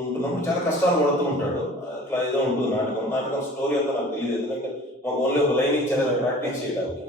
ఉంటున్నప్పుడు చాలా కష్టాలు పడుతూ ఉంటాడు. అట్లా ఏదో ఉంటుంది నాటకం స్టోరీ అంతా నాకు తెలియదు, ఎందుకంటే మాకు ఓన్లీ ఒక లైన్ ఇచ్చారు అలా ప్రాక్టీస్ చేయడానికి.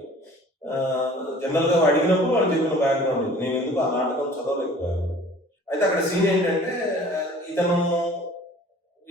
జనరల్గా అడిగినప్పుడు వాళ్ళు చెప్పిన బ్యాక్గ్రౌండ్ ఇది, నేను ఎందుకు ఆ నాటకం చదవలేకపోయాను. అయితే అక్కడ సీన్ ఏంటంటే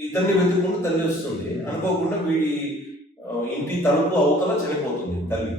ఇతన్ని వెతుక్కుంటూ తల్లి వస్తుంది, అనుకోకుండా వీడి ఇంటి తలుపు అవతల చనిపోతుంది తల్లి.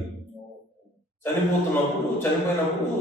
చనిపోయినప్పుడు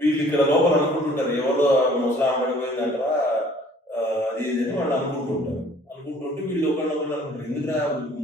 వీళ్ళు ఇక్కడ లోపల అనుకుంటుంటారు ఎవరో ముసలాం పడిపోయిందంటారా అది ఇది అని వాళ్ళు అనుకుంటుంటే వీళ్ళు ఒకళ్ళు అనుకుంటారు, ఎందుకంటే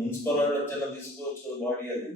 మున్సిపల్ వాళ్ళు వచ్చాక తీసుకోవచ్చు బాడీ అది.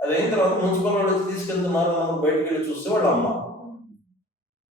అది అయిన తర్వాత మున్సిపల్ వాళ్ళు వచ్చి తీసుకెళ్తున్నారు, బయటకు వెళ్ళి చూస్తే వాళ్ళ అమ్మ.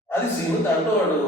అది సీన్, దాంట్లో వాడు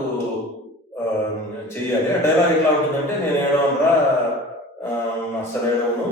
చెయ్యాలి. ఆ డైలాగ్ ఎట్లా ఉంటుందంటే, నేను ఏడవనరా, అసలు ఏడవను,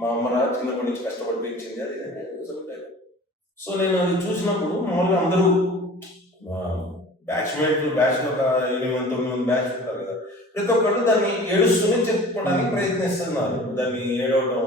మా అమ్మరా చిన్నప్పటి నుంచి కష్టపడి పెంచింది అది. సో నేను అది చూసినప్పుడు మామూలుగా అందరూ బ్యాచ్లో ఒక 8-9 బ్యాచ్ ఉంటారు కదా, ప్రతి ఒక్కళ్ళు దాన్ని ఏడుస్తూనే చెప్పడానికి ప్రయత్నిస్తున్నారు, దాన్ని ఏడవడం.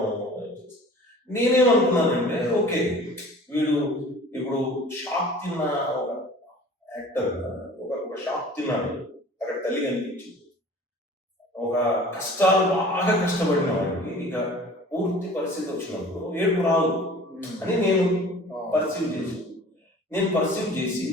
నేనేమనుకున్నానంటే ఓకే, వీడు ఇప్పుడు షాక్ తిన్న ఒక యాక్టర్, ఒక షాక్ తిన్నాడు, అక్కడ తల్లి కనిపించింది. ఒక బాగా కష్టపడిన వాడికి ఇక పూర్తి పరిస్థితి వచ్చినప్పుడు ఏడుపు రాదు అని నేను పర్సీవ్ చేసి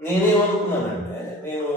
నేనేమనుకున్నానంటే, నేను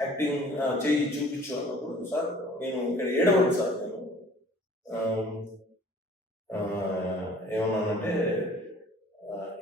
యాక్టింగ్ చేయి చూపించు అన్నప్పుడు, సార్ నేను ఇక్కడ ఏడవను సార్, నేను ఏమన్నానంటే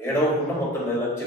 ఏడవకుండా మొత్తం డైలాగ్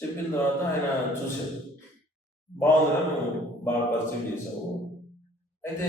చెప్పిన తర్వాత ఆయన చూశాడు, బాగుందిరా నువ్వు బాగా పర్సీవ్ చేసావు, అయితే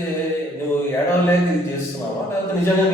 నువ్వు ఏడవలేక ఇది చేస్తున్నావా లేకపోతే నిజంగా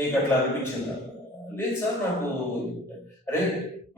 నీకు అట్లా అనిపించిందా? లేదు సార్ నాకు, అరే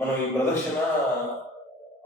మనం ఈ ప్రదర్శన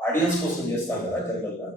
ఆడియన్స్ కోసం చేస్తాం కదా, జనరల్గా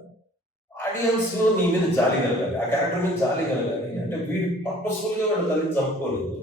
ఆడియన్స్లో నీ మీద జాలి కలగాలి, ఆ క్యారెక్టర్ మీద జాలి కలగాలి. అంటే వీడు పర్పస్ఫుల్గా వాడు తల్లిని చంపుకోలేదు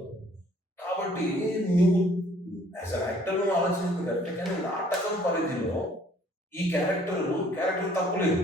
కాబట్టి నువ్వు యాజ్ అన్ యాక్టర్ నువ్వు ఆలోచించింది కరెక్ట్, కానీ నాటకం పరిధిలో ఈ క్యారెక్టర్ తప్పులేదు,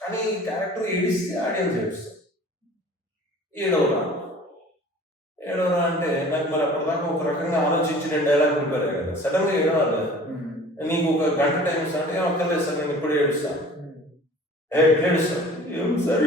కానీ ఈ క్యారెక్టర్ ఏడిస్తే ఆడియన్స్ ఏడుస్తారు. ఏడవరా అంటే నాకు మరి అప్పటిదాకా ఒక రకంగా ఆలోచించి 2 డైలాగ్ ప్రిపేర్ అయ్యాను కదా, సడన్గా ఏడవాలి, నీకు ఒక గంట టైం ఇస్తాను అంటే అక్కర్లేదు సార్ నేను ఇప్పుడే ఏడుస్తాను. ఏడుస్తాను ఏం సార్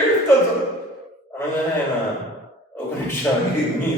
ఏడుస్తాను సార్ అనగానే ఆయన ఒక నిమిషానికి మీ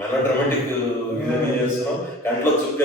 మెలోడ్రామాటిక్ విధంగా చేస్తున్నాం, కంట్లో చుక్క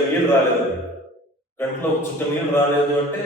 నీళ్ళు రాలేదు అంటే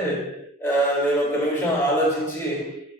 నేను ఒక నిమిషం ఆలోచించి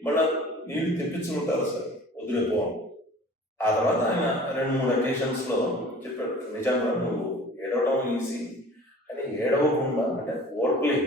మళ్ళీ నీళ్ళు తెప్పించుకుంటారు సార్ వదిలేపోవాలి. ఆ తర్వాత ఆయన 2-3 అకేషన్స్లో చెప్పాడు, నిజంగా నువ్వు ఏడవడం ఈజీ, కానీ ఏడవకుండా అంటే ఓవర్ప్లే,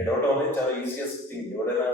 ఏడవడం అనేది చాలా ఈజియెస్ట్ థింగ్, ఎవడైనా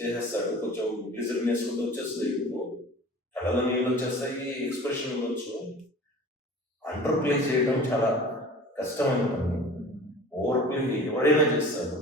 చేసేస్తాడు, కొంచెం గ్లిజరిన్ వేసుకుంటూ వచ్చేస్తుంది, కళ్ళలో నీళ్ళు వచ్చేస్తాయి, ఎక్స్ప్రెషన్ ఇవ్వచ్చు. అండర్ ప్లే చేయడం చాలా కష్టమైన పని, ఓవర్ ప్లే ఎవడైనా చేస్తాడు.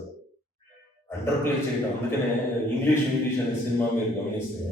అండర్ ప్లే చేయడం. అందుకనే ఇంగ్లీష్ అనే సినిమా మీరు గమనిస్తే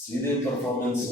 Sridevi performance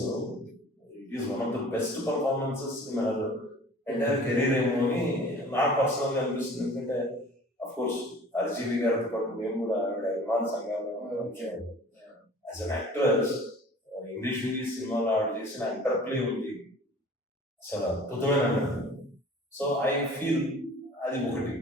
it is one of the best performances in our entire career ఏమో అని నాకు పర్సనల్గా అనిపిస్తుంది. ఎందుకంటే అఫ్ కోర్స్ RGV గారితో పాటు మేము కూడా ఆవిడ అభిమాన సంఘాలు యాజ్ అన్ యాక్ట్రెస్ ఇంగ్లీష్ సినిమాలో ఆవిడ చేసిన అండర్ ప్లే ఉంది, అసలు అద్భుతమైన under play. So I feel అది ఒకటి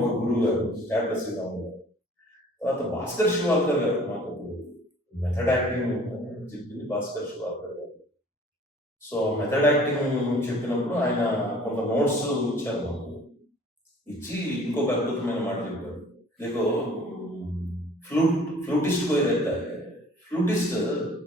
ఒక గురువు గారు క్యాప్టెన్ శ్రీరామ్ గారు. తర్వాత భాస్కర్ శివాల్కర్ గారు మాకు మెథడ్ యాక్టింగ్ చెప్పింది భాస్కర్ శివాల్కర్ గారు. సో మెథడ్ యాక్టింగ్ చెప్పినప్పుడు ఆయన కొంత నోట్స్ ఇచ్చారు మాకు. ఇచ్చి ఇంకొక అద్భుతమైన మాట చెప్పారు. देखो फ्लूटिस्ट कोई रहता है, फ्लूटिस्ट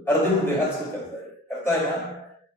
हर दिन रिहर्सल करता है ना?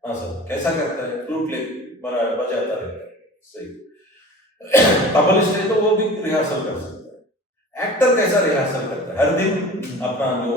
हाँ सर, कैसा करता है? फ्लूट ले बजाता रहता है, सही. तबलिस्ट है तो वो भी रिहर्सल कर सकता है. एक्टर कैसा रिहर्सल करता है? हर दिन अपना जो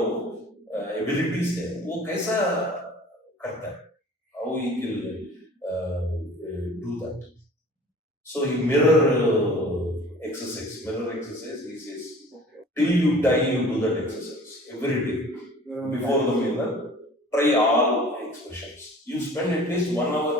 एबिलिटीज है वो कैसा करता है? How he will do that? So he mirror exercise. He says, till you die, you do that exercise every day before the mirror. Try all expressions. You spend at least 1 hour,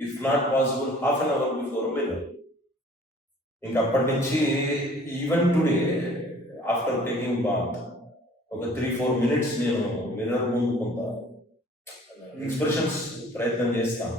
if not possible, half an hour before a mirror. ఇంకా అప్పటి నుంచి even today after taking bath ఒక 3-4 minutes నేను మిర్రర్ ముందు కొంత ఎక్స్ప్రెషన్స్ ప్రయత్నం చేస్తాను.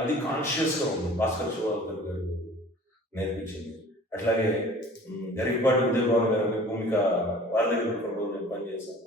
అది కాన్షియస్గా ఉంది భాస్కర్ శివాల్కర్ గారు నేర్పించింది. అట్లాగే గరికపాటి ఉదయభాను గారి భూమిక వారి దగ్గర కొన్ని రోజులు నేను పనిచేశాను.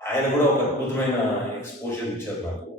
ఆయన కూడా ఒక అద్భుతమైన ఎక్స్పోజర్ ఇచ్చారు నాకు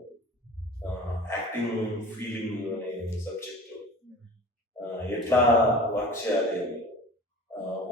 యాక్టింగ్ ఫీలింగ్ అనే సబ్జెక్ట్లో ఎట్లా వర్క్ చేయాలి అని.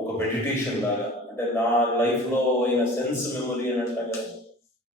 ఒక మెడిటేషన్ లాగా, అంటే నా లైఫ్లో అయిన సెన్స్ మెమొరీ అని అంటాం,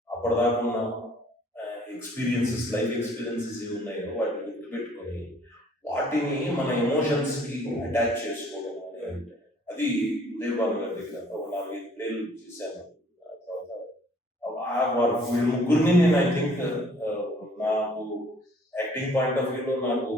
అప్పటిదాకా ఉన్న ఎక్స్పీరియన్సెస్, లైఫ్ ఎక్స్పీరియన్సెస్ ఇవి ఉన్నాయో వాటిని గుర్తుపెట్టుకొని వాటిని మన ఎమోషన్స్కి అటాచ్ చేసుకోవడం అనేది, అది ఉదయభాను గారి దగ్గర ఒక 4-5 ప్లేలు చేశాను. తర్వాత వీళ్ళు ముగ్గురిని నేను ఐ థింక్ నాకు యాక్టింగ్ పాయింట్ ఆఫ్ వ్యూలో నాకు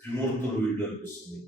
త్రిమూర్తులు వీళ్ళు అనిపిస్తుంది.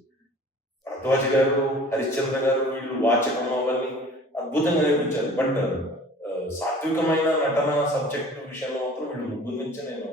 భరద్వాజ్ గారు, హరిశ్చంద్ర గారు, వీళ్ళు వాచకం అవన్నీ అద్భుతంగా నేర్పించారు. బట్ సాత్వికమైన నటన సబ్జెక్ట్ విషయంలో మాత్రం వీళ్ళు ముగ్గురు నుంచి నేను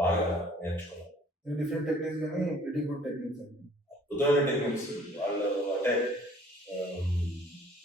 బాగా నేర్చుకున్నాను. డిఫరెంట్ టెక్నిక్స్ కానీ వెరీ గుడ్ టెక్నిక్స్ అండి, అద్భుతమైన టెక్నిక్స్. వాళ్ళు అంటే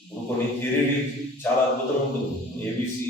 ఇప్పుడు కొన్ని థియరీ చాలా అద్భుతంగా ఉంటుంది. ఏబిసి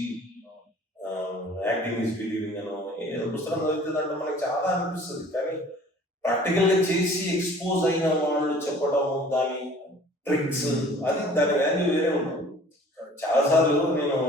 యాక్టింగ్ ఈజ్ బిలీవింగ్ అనో ఏదో పుస్తకం చదువుతుందంటే మనకి చాలా అనిపిస్తుంది, కానీ ప్రాక్టికల్గా చేసి ఎక్స్పోజ్ అయిన వాళ్ళు చెప్పడం దాని ట్రిక్స్, అది దాని వాల్యూ వేరే ఉంటుంది. చాలాసార్లు నేను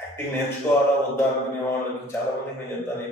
యాక్టింగ్ నేర్చుకోవాలా వద్దా అనుకునే వాళ్ళకి చాలా మందికి నేను చెప్తాను,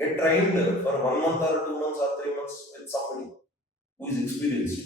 get trained for 1 month or 2 months or 3 months with somebody who is experienced.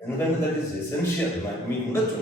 ఎందుకంటే దట్ ఈస్ ఎసెన్షియల్. మీకు ఉండొచ్చు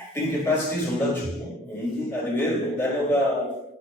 యాక్టింగ్ కెపాసిటీస్ ఉండొచ్చు, అది వేరు. దాన్ని ఒక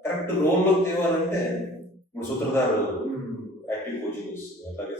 కరెక్ట్ రోల్లోకి తేవాలంటే ఇప్పుడు సూత్రధారు యాక్టింగ్ కోచింగ్ ఇస్తుంది, అట్లాగే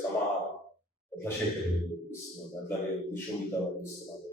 అట్లా శేఖర్ ఇస్తున్నారు, అట్లాగే విశ్వమిత ఇస్తున్నారు,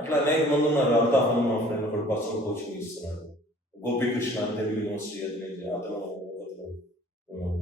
అట్లా అనేక మంది ఉన్నారు. అల్తాఫ్ మా ఫ్రెండ్ ఒకటి పర్సనల్ కోచింగ్ ఇస్తున్నాడు. గోపీకృష్ణ తెలుగు యూనివర్సిటీ అతను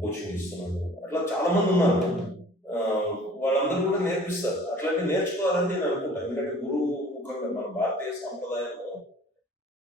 కోచింగ్ ఇస్తున్నాడు. అట్లా చాలా మంది ఉన్నారు. వాళ్ళందరూ కూడా నేర్పిస్తారు. అట్లాంటివి నేర్చుకోవాలని నేను అనుకుంటాను. ఎందుకంటే గురువు ముఖంగా మన భారతీయ సాంప్రదాయంలో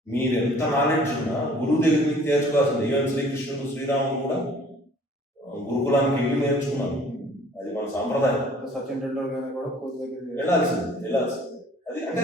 మీరు ఎంత నాలెడ్జ్ ఉన్నా గురువు దగ్గర మీకు నేర్చుకోవాల్సింది. ఈవెన్ శ్రీకృష్ణుడు, శ్రీరాముడు కూడా గురుకులానికి వెళ్ళి నేర్చుకున్నాను. అది మన సాంప్రదాయం. సచిన్ టెండూల్కర్ కూడా కోచ్ దగ్గర వెళ్ళాల్సింది. అది అంటే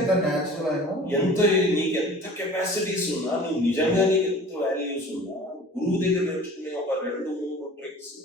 ఎంత నీకు ఎంత కెపాసిటీస్ ఉన్నా, నువ్వు నిజంగా నీకు ఎంత వాల్యూస్ ఉన్నా, గురువు దగ్గర నేర్చుకునే ఒక 2-3 ట్రిక్స్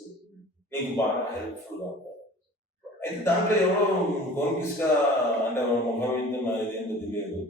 నీకు బాగా హెల్ప్ఫుల్గా ఉంటాయి. అయితే దాంట్లో ఎవరో గోన్కిస్గా అంటే ముఖం మీద ఇదేంటో తెలియదు,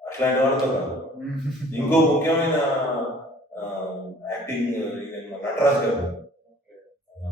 అట్లాంటి వాళ్ళతో కాదు. ఇంకో ముఖ్యమైన యాక్టింగ్ నటరాజ్ గారు,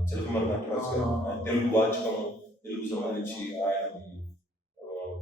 చిలకమర్రి నటరాజ్ గారు, తెలుగు వాచకం, తెలుగు సంబంధించి ఆయన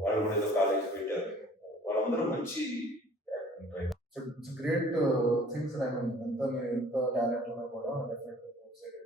వాళ్ళు కూడా ఏదో కాలేజ్ పెట్టారు. వాళ్ళందరూ మంచి it's great things. I mean ఎంత టాలెంట్ ఉన్నా కూడా డెఫినెట్గా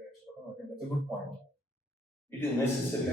నేర్చుకోవడం I think that's a good point. It is necessary.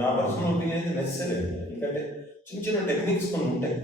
నా పర్సనల్ ఒపీనియన్ అయితే నెసెసరీ. ఎందుకంటే చిన్న చిన్న టెక్నిక్స్ కొన్ని ఉంటాయి.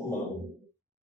మనం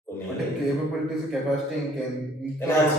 కొన్ని అంటే capabilities, capacity enhance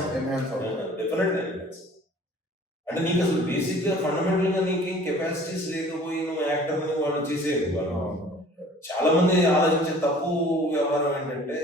definitely enhance. అంటే నీకు అసలు బేసిక్గా ఫండమెంటల్గా నీకేం కెపాసిటీస్ లేకపోయి నువ్వు యాక్టర్ని వాళ్ళు చేసేది వాళ్ళు. చాలా మంది ఆలోచించే తప్పు వ్యవహారం ఏంటంటే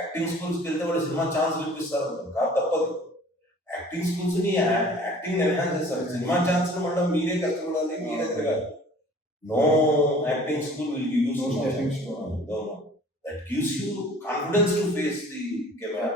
యాక్టింగ్ స్కూల్స్కి వెళ్తే వాళ్ళు సినిమా ఛాన్స్లు ఇప్పిస్తారు కాదు, తప్పదు. యాక్టింగ్ స్కూల్స్ ని యాక్టింగ్ ఎన్హాన్స్ చేస్తారు, సినిమా ఛాన్స్ మళ్ళీ మీరే కష్టపడాలి, మీరే తిరగాలి. No acting school will give you that gives you confidence to face the camera,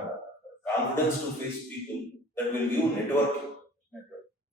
confidence to face people, that will give networking.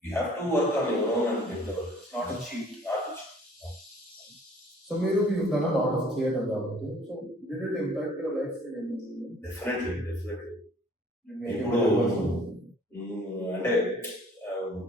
You have to work on your own and network. It's not a cheat. Not a cheat. No. So you've done a lot of theatre కాబట్టి, so did it impact your life in any way? Definitely. Did it make you ఇప్పుడు a better person? అంటే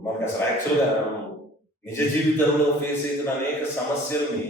మనకు అసలు యాక్చువల్గా నిజ జీవితంలో ఫేస్ అవుతున్న అనేక సమస్యల్ని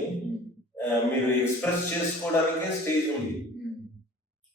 మీరు ఎక్స్ప్రెస్ చేసుకోవడానికే స్టేజ్ ఉంది.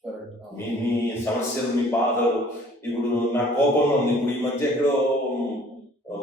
Correct. మీ సమస్యలు, మీ బాధలు. ఇప్పుడు నా కోపంలో ఉంది, ఇప్పుడు ఈ మధ్య ఎక్కడో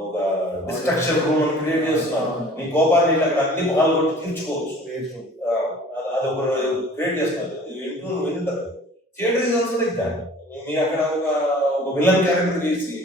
ఒక డిస్ట్రక్షన్ రూమ్ అని క్రియేట్ చేస్తున్నాను. నీ కోపాన్ని ఇలా అన్ని బాగా కొట్టి తీర్చుకోవచ్చు, అది ఒక క్రియేట్ చేస్తున్నారు. వింటారు. Theatre is also like that. మీరు అక్కడ ఒక విలన్ క్యారెక్టర్ చేసి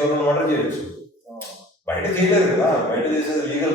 ఎవరైనా మర్డర్ చేయొచ్చు. బయట చేయలేరు కదా, బయట చేసేది లీగల్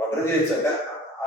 మర్డర్ చేయొచ్చు. అంటే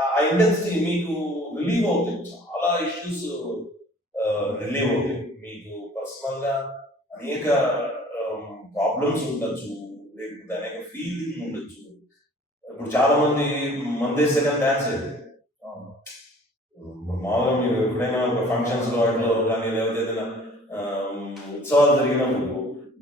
ఆ ఇండస్ట్రీ మీకు రిలీవ్ అవుతాయి, చాలా ఇష్యూస్ రిలీవ్ అవుతాయి. మీకు పర్సనల్గా అనేక ప్రాబ్లమ్స్ ఉండొచ్చు, లేకపోతే అనేక ఫీలింగ్ ఉండొచ్చు. ఇప్పుడు చాలా మంది మందేశాక డాన్స్ అయ్యింది. మామూలుగా మీరు ఎప్పుడైనా ఒక ఫంక్షన్స్ వాటిలో కానీ లేకపోతే ఏదైనా ఉత్సవాలు జరిగినప్పుడు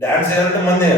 డాన్స్ చేయాలంటే మందే,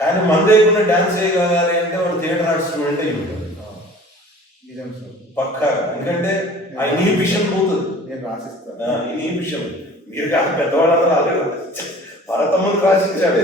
కానీ మంది వేయకుండా డాన్స్ చేయగలగాలి అంటే వాడు థియేటర్ ఆర్ట్స్ స్టూడెంట్ అయ్యి ఉంటాడు పక్కా. ఎందుకంటే ఆ ఇన్హిబిషన్ పోతుంది. నేను రాసిస్తాను ఇన్హిబిషన్. మీరు కాదు, పెద్దవాళ్ళందరూ ఆల్రెడీ భరతముని రాసించాడు.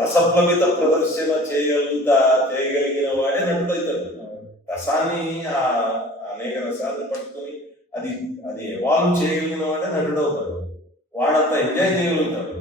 రసప్లవిత ప్రదర్శన చేయగలిగిన వాడే నటుడు అవుతాడు. రసాన్ని అనేక రసాలను పట్టుకొని అది ఎవాల్వ్ చేయగలిగిన వాడే నటుడు అవుతాడు. వాడంతా ఎంజాయ్ చేయగలుగుతాడు.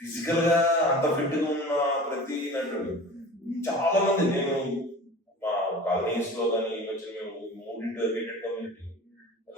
ఫిజికల్ గా అంత ఫిట్ గా ఉన్న ప్రతి నటుడు. చాలా మంది, నేను మా కాలనీస్ లో కానీ ఈ మధ్య మేము మూడింటి గేటెడ్ కమ్యూనిటీ,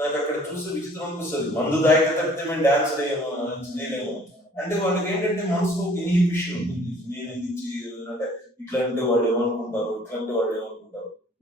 నాకు అక్కడ చూస్తే విచిత్రం అనిపిస్తుంది. మందు దాయితే తప్పితే మేము డాన్స్ చేయలేము. అంటే వాళ్ళకి ఏంటంటే మనసులో ఇన్హిబిషన్ ఉంటుంది. నేను ఇది అంటే ఇట్లా అంటే వాళ్ళు ఏమనుకుంటారు,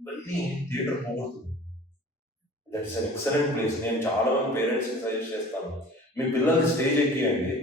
ఇవన్నీ థియేటర్ పోగొడుతుంది. That is an excellent place. నేను చాలా మంది పేరెంట్స్కి సజెస్ట్ చేస్తాను, మీ పిల్లల్ని స్టేజ్ ఎక్కియండి,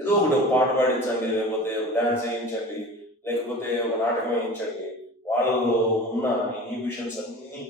ఏదో ఒకటి పాట పాడించండి, లేకపోతే డాన్స్ వేయించండి, లేకపోతే ఒక నాటకం వేయించండి. వాళ్ళలో ఉన్న ఇన్హిబిషన్స్ అన్నీ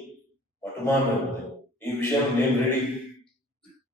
మటుమాన్ అవుతాయి. ఈ విషయం నేను రెడీ,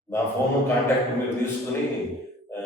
నా ఫోన్ కాంటాక్ట్ మీరు తీసుకుని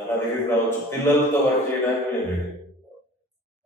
నా దగ్గరికి రావచ్చు, పిల్లలతో వర్క్ చేయడానికి నేను రెడీ.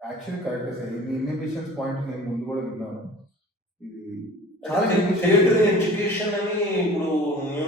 Actually correct sir. ఈ ఇన్హిబిషన్స్ పాయింట్ నేను ముందు కూడా విన్నాను. ఇది చాలా థియేటర్ ఎడ్యుకేషన్ అని ఇప్పుడు న్యూ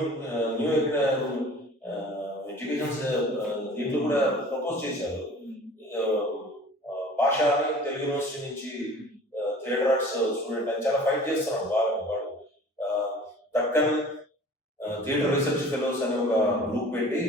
ఎడ్యుకేషన్ దీంట్లో కూడా ప్రపోజ్ చేశారు. భాష అని తెలుగు యూనివర్సిటీ నుంచి థియేటర్ ఆర్ట్స్ స్టూడెంట్ అని చాలా ఫైట్ చేస్తున్నాడు. వాడు దక్కన్ థియేటర్ రీసెర్చ్ ఫెలోస్ అనే ఒక గ్రూప్ పెట్టి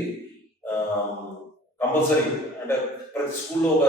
కంపల్సరీ అంటే ప్రతి స్కూల్లో ఒక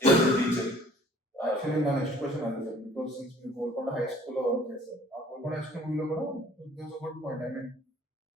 థియేటర్ టీచర్. యాక్చువల్లీ నా నెక్స్ట్ క్వశ్చన్ అది సార్. బికాస్ సిన్స్ మీరు గోల్కొండ హై స్కూల్లో వర్క్ చేస్తారు, ఆ గోల్కొండ హై స్కూల్లో కూడా good point. I mean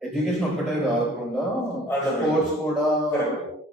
education ఒక్కటే కాకుండా స్పోర్ట్స్ కూడా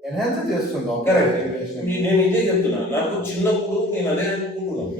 ఎన్హాన్స్ చేస్తుంది. నేను ఇదే చెప్తున్నా, నాకు చిన్నప్పుడు నేను అదే అనుకుంటున్నాను.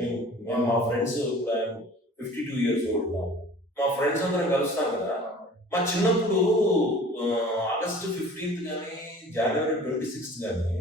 మేము మా ఫ్రెండ్స్ 52 years old, మా ఫ్రెండ్స్ అందరం కలుస్తాం కదా. మా చిన్నప్పుడు ఆగస్టు 15th కానీ జనవరి 26th కానీ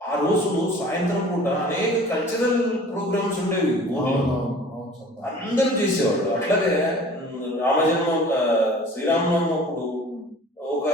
ఆ రోజులు సాయంత్రం పూట అనేక కల్చరల్ ప్రోగ్రామ్స్ ఉండేవి. అందరూ చేసేవాళ్ళు. అట్లాగే శ్రీరామనవమి అప్పుడు ఒక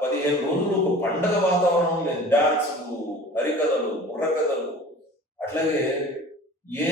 15 రోజులు ఒక పండగ వాతావరణం ఉండేది. డాన్సులు, హరికథలు, బుర్రకథలు. అట్లాగే ఏ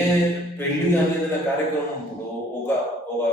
పెళ్లి అనేది కార్యక్రమం ఇప్పుడు ఒక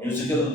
మ్యూజికల్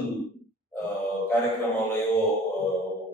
కార్యక్రమాలు ఏవో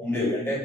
ఉండేవి. అంటే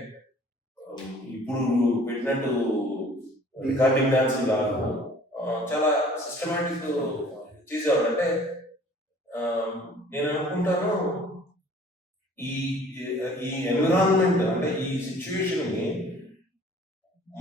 ఇప్పుడు పెట్టినట్టు రికార్డింగ్ డాన్స్ కాదు, చాలా సిస్టమేటిక్ చేసేవాళ్ళు. అంటే నేను అనుకుంటాను ఈ ఎన్విరాన్మెంట్ అంటే ఈ సిచ్యువేషన్ని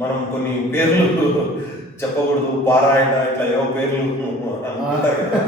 మనం కొన్ని పేర్లు చెప్పకూడదు, పారాయణ ఇట్లా ఏవో పేర్లు అంటారు కదా,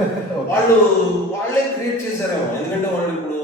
వాళ్ళే క్రియేట్ చేశారేమో. ఎందుకంటే వాళ్ళు ఇప్పుడు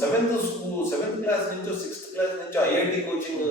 సెవెంత్ క్లాస్ నుంచో 6th క్లాస్ నుంచో IIT కోచింగ్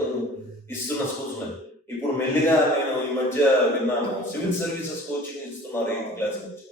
ఇస్తున్న స్కూల్స్ ఉన్నాయి. ఇప్పుడు మెల్లిగా నేను ఈ మధ్య విన్నాను సివిల్ సర్వీసెస్ కోచింగ్ ఇస్తున్నారు 8th క్లాస్ నుంచి.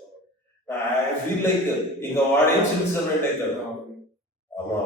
ఐ ఫీల్ లైక్ ఇంకా వాడేం సివిల్ సర్వెంట్ అవుతాడు.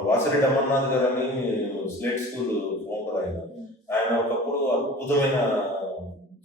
వాసిరెడ్డి అమర్నాథ్ గారు అని స్లేట్ స్కూల్ ఫౌండర్ ఆయన ఒకప్పుడు అద్భుతమైన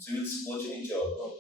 సివిల్స్ కోచింగ్ ఇచ్చేవారు.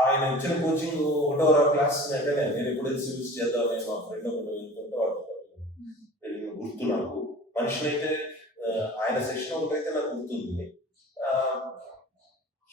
ఆయన ఇచ్చిన కోచింగ్ 1వ క్లాస్ అంటే నేను ఎప్పుడైతే సివిల్స్ చేద్దామని మా ఫ్రెండ్ ఒకటి వెళ్తుంటే వాడు గుర్తు నాకు మనిషిని అయితే ఆయన సెషన్ ఒకటైతే నాకు గుర్తుంది.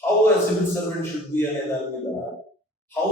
How a civil servant should be అనే దాని మీద how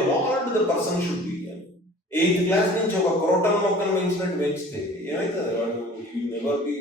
evolved the person should be అని 8th క్లాస్ నుంచి ఒక క్రోటన్ మొక్కను పెంచినట్టు పెంచితే ఏమవుతుంది వాడు never be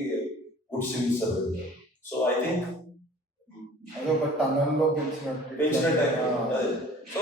good civil servant. So I think అదొక టనల్లో పెంచినట్టు. సో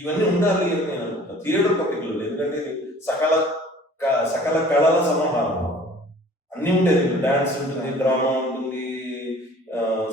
ఇవన్నీ ఉండాలి అని నేను అనుకుంటా థియేటర్ పర్టికులర్. ఎందుకంటే సకల కళల సమాహారం అన్నీ ఉంటాయి. డాన్స్ ఉంటుంది, డ్రామా ఉంటుంది,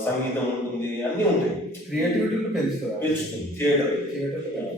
సంగీతం ఉంటుంది, అన్నీ ఉంటాయి. క్రియేటివిటీని పెంచుతుంది థియేటర్.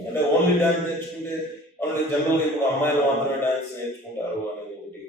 అంటే ఓన్లీ డాన్స్ నేర్చుకుంటే ఓన్లీ జనరల్గా ఇప్పుడు అమ్మాయిలు మాత్రమే డాన్స్ నేర్చుకుంటారు అనేది ఒకటి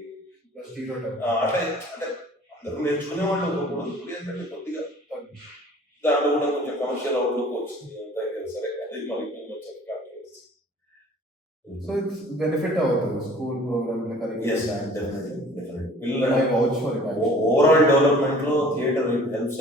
అంటే అంటే అందరూ నేర్చుకునే వాళ్ళు ఏంటంటే కొద్దిగా దాంట్లో కూడా కొంచెం కమర్షియల్ అవుట్లుక్ వచ్చింది. సరే అది మరి సో ఇట్స్ బెనిఫిట్ అవుతుంది స్కూల్ ప్రోగ్రామ్. ఓవరాల్ డెవలప్మెంట్ లో థియేటర్ హెల్ప్స్.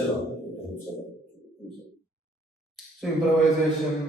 సో ఇంప్రవైజేషన్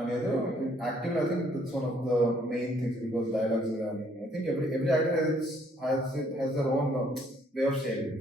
అనేది acting I think it's one of the main things because dialogues కానీ I think every actor has their own way of saying.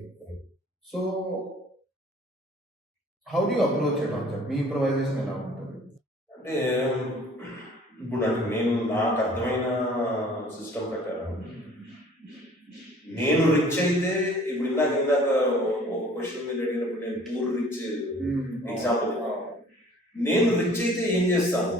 So how do you approach it on మీ ఇంప్రవైజేషన్ ఎలా ఉంటుంది? అంటే ఇప్పుడు అంటే నేను నాకు అర్థమైన సిస్టమ్ ప్రకారం నేను రిచ్ అయితే ఇప్పుడు ఇందాక ఒక క్వశ్చన్ మీద అడిగినప్పుడు నేను పూర్ రిచ్ ఎగ్జాంపుల్. నేను రిచ్ అయితే ఏం చేస్తాను?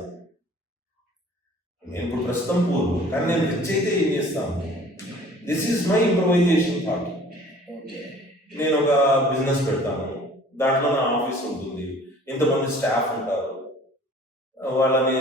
నేను ఇప్పుడు ప్రస్తుతం పూర్, కానీ నేను రిచ్ అయితే ఏం చేస్తాను? This is my improvisation part. నేను ఒక బిజినెస్ పెడతాను, దాంట్లో నా ఆఫీస్ ఉంటుంది, ఇంతమంది స్టాఫ్ ఉంటారు, వాళ్ళని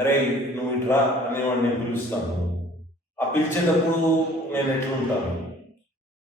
అరే నువ్వు ఇట్రా అనేవాడిని నేను పిలుస్తాను. ఆ పిలిచేటప్పుడు నేను ఎట్లుంటాను,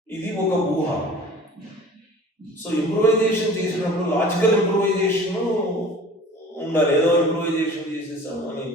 ఇది ఒక ఊహ. సో ఇంప్రూవైజేషన్ చేసేటప్పుడు లాజికల్ ఇంప్రూవైజేషన్ ఉండాలి. ఏదో ఇంప్రూవైజేషన్ చేసేసాము అని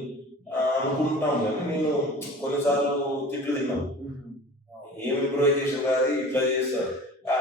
అనుకుంటాం, కానీ నేను కొన్నిసార్లు తిట్లు తిన్నాను. ఏం ఇంప్రూవైజేషన్ కాదు, ఇట్లా చేస్తారు,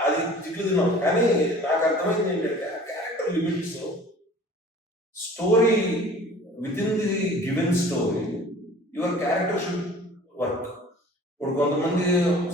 అది తిట్లు తిన్నాం. కానీ నాకు అర్థమైంది ఏంటంటే ఆ character limits, story with in the given story your character should work. ఇప్పుడు కొంతమంది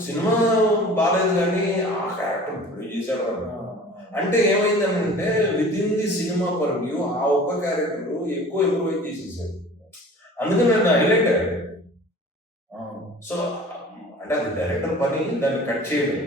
సినిమా బాగాలేదు కానీ ఆ క్యారెక్టర్ ప్రొడ్యూస్ చేశాడు అంటే ఏమైందంటే with in the cinema purview ఆ ఒక్క క్యారెక్టర్ ఎక్కువ ఇంప్రూవైజ్ చేసేసాడు, అందుకని నేను హైలైట్ అయ్యాడు. సో అంటే అది డైరెక్టర్ పని, దాన్ని కట్ చేయడం.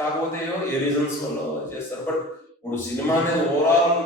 కాకపోతే ఏ రీజన్స్ వల్ల చేస్తారు. బట్ ఇప్పుడు సినిమా అనేది ఓవరాల్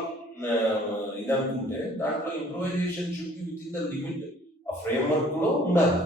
ఇది అనుకుంటే దాంట్లో improvisation should be within the limit. ఆ ఫ్రేమ్ వర్క్ లో ఉండాలి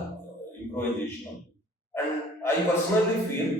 improvisation. And I personally feel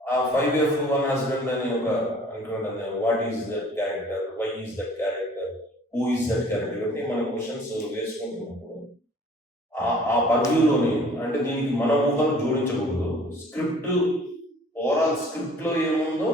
ఆ 5F 1 హస్బెండ్ అని ఒక అనుకుంటుంది, what is that character, why is that character, who is that character, ఇవన్నీ మన క్వశ్చన్స్ వేసుకుంటున్నప్పుడు ఆ పర్వ్యూలోని అంటే దీనికి మన ఊహలు జోడించకూడదు. స్క్రిప్ట్ ఓవరాల్ స్క్రిప్ట్ లో ఏముందో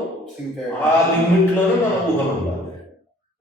ఆ లిమిట్ లోనే మన ఊహలు ఉండాలి.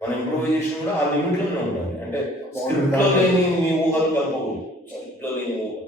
మన ఇంప్రూవైజేషన్ కూడా ఆ లిమిట్ లోనే ఉండాలి. అంటే స్క్రిప్ట్ లో లేని మీ ఊహలు కలపకూడదు, స్క్రిప్ట్ లో లేని ఊహలు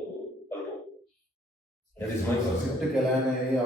కలపకూడదు. దట్ ఈస్ మై స్క్రిప్ట్ ఎలా అనేది ఆ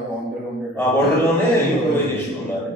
బౌండరీలోనే ఇంప్రూవైజేషన్ ఉండాలి.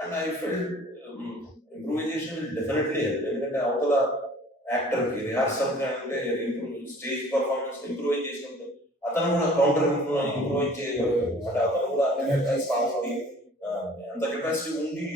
And I fell improvisation definitely help. ఎందుకంటే అవతల యాక్టర్కి రిహార్సల్ అంటే స్టేజ్ పర్ఫార్మెన్స్ ఇంప్రూవైజ్ చేసినప్పుడు అతను కూడా కౌంటర్ ఇంప్రూవైజ్ చేయగలుగుతాడు. అంటే అతను కూడా అంత కెపాసిటీ ఉండి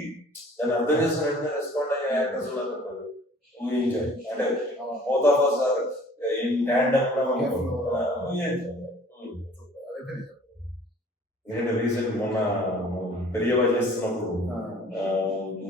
దాన్ని అర్థం చేసిన వెంటనే రెస్పాండ్ అయ్యే యాక్టర్స్ ఊహించారు. అంటే both of us are in tandem కూడా ఊహించారు. ఎందుకంటే రీసెంట్ మొన్న పెరియవా చేస్తున్నప్పుడు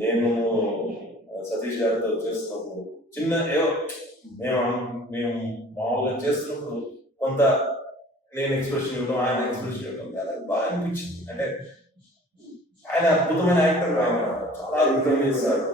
నేను సతీష్ గారితో చేస్తున్నప్పుడు చిన్న ఏవో మేము మామూలుగా చేస్తున్నప్పుడు కొంత నేను ఎక్స్ప్రెషన్ ఇవ్వడం, ఆయన ఎక్స్ప్రెషన్ ఇవ్వడం బాగా అనిపించింది. అంటే ఆయన అద్భుతమైన యాక్టర్, ఆయన చాలా అద్భుతం చేస్తారు.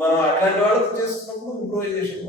మనం అట్లాంటి వాళ్ళతో చేస్తున్నప్పుడు ఇంప్రూవైజేషన్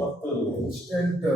ఇన్స్టెంట్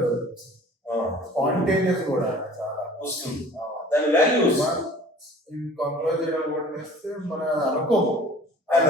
స్పాంటేనియస్ కూడా చాలా వస్తుంది, దాని వాల్యూ కంట్రోల్ చేయడం కూడా చేస్తే మనం అనుకోము. ఆయన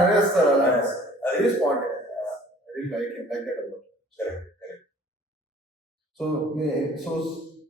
నడిస్తారు అలా అది very spontaneous. I really like that about. Correct. So so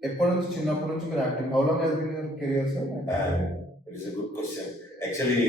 ఎప్పటి నుంచి, చిన్నప్పటి నుంచి మీరు acting, how long has been your career sir? It is a good question. Actually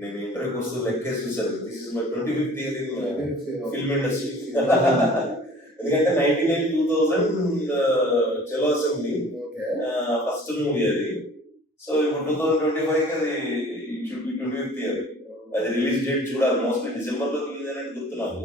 నేను ఇంటర్వ్యూకి వస్తూ లెక్కేసి చూసాను. This is my 25th year in film industry. ఎందుకంటే 99-2000 చలో అసెంబ్లీ ఫస్ట్ మూవీ అది. సో ఇప్పుడు 2025 అది it should be 25th year. అది రిలీజ్ డేట్ చూడాలి. మోస్ట్లీ డిసెంబర్లో రిలీజ్ అనేది గుర్తు నాకు.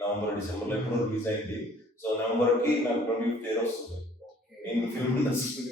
నవంబర్ డిసెంబర్లో ఎప్పుడో రిలీజ్ అయింది. సో నవంబర్కి నాకు 25th ఇయర్ వస్తుంది in film industry.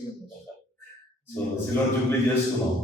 So silver jubilee చేసుకున్నాం.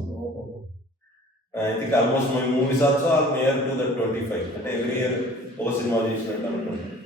I think almost my movies also are near to that 25. అంటే ఎవ్రీ ఇయర్ ఒక సినిమా చేసినట్టు అనుకుంటున్నాను.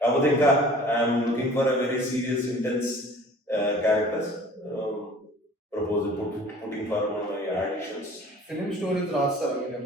కాకపోతే ఇంకా I'm looking for a very serious intense characters. Putting for my auditions. Film stories రాస్తారా మీరు?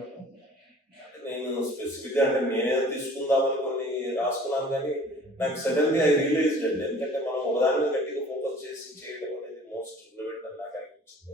అంటే నేను స్పెసిఫిక్గా అంటే నేనేదో తీసుకుందామని కొన్ని రాసుకున్నాను, కానీ నాకు సడన్గా ఐ రియలైజ్డ్ అండి. ఎందుకంటే మనం ఒకదాని మీద గట్టిగా ఫోకస్ చేసి చేయడం అనేది మోస్ట్ రిలవెంట్ అని నాకు అనిపించింది.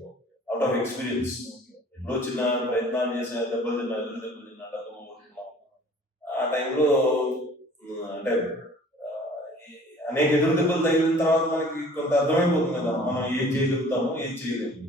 Out of experience. ఎప్పుడో చిన్న ప్రయత్నాలు చేసిన దెబ్బలు తిన్నా, డబ్బు కొట్టుకున్నాం. ఆ టైంలో అంటే అనేక ఎదురు దెబ్బలు తగిలిన తర్వాత మనకి కొంత అర్థమైపోతుంది కదా, మనం ఏం చేయగలుగుతాము, ఏం చేయలేము.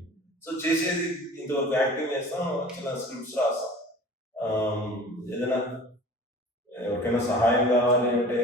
సో చేసేది ఇంతవరకు యాక్టింగ్ చేస్తాం, చిన్న స్క్రిప్ట్స్ రాస్తాం. ఏదైనా ఎవరికైనా సహాయం కావాలి అంటే,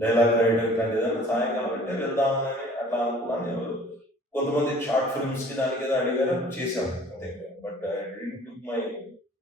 డైలాగ్ రైటర్ ఇట్లాంటి ఏదైనా సహాయం కావాలంటే వెళ్దామని అట్లా అనుకున్నాను. కొంతమంది షార్ట్ ఫిల్మ్స్కి దానికి ఏదో అడిగారు, చేశాను అంతే. But I didn't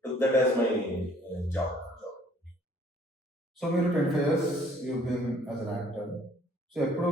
took that as my job. So మీరు 25 years you've been as an actor. So ఎప్పుడు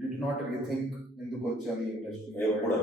did not rethink ఎందుకు వచ్చాను ఈ ఇండస్ట్రీ? ఎప్పుడు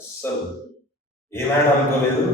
అస్సలు ఏమైనా అనుకోలేదు.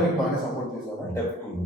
మీకు బాగానే సపోర్ట్ చేశారు. అంటే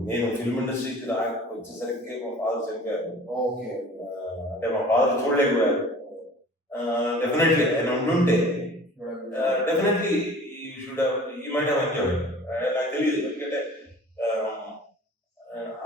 నేను ఫిల్మ్ ఇండస్ట్రీకి వచ్చేసరికి మా ఫాదర్ చనిపోయారు. ఓకే. అంటే మా ఫాదర్ చూడలేకపోయారు. డెఫినెట్లీ ఆయన ఉండుంటే definitely he might have enjoyed. నాకు తెలియదు, ఎందుకంటే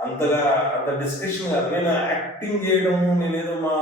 అంత డిస్కషన్ కాదు. నేను యాక్టింగ్ చేయడము, నేనేదో మా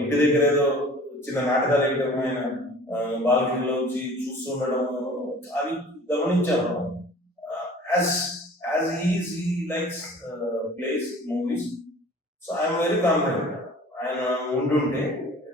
ఇంటి దగ్గర ఏదో చిన్న నాటకాలు వేయడం, ఆయన బాల్కనీలో వచ్చి చూస్తుండడము, అవి గమనించాను. As he likes plays movies, so I'm very confident. ఆయన ఉండుంటే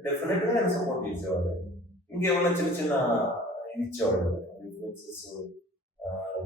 డెఫినెట్గా ఆయన సపోర్ట్ చేసేవాడు. ఇంకేమన్నా చిన్న చిన్న ఇది ఇచ్చేవాడు, రిఫరెన్సెస్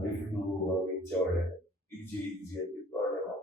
రివ్యూ అవి ఇచ్చేవాడు, ఇది అని చెప్పేవాడేమో.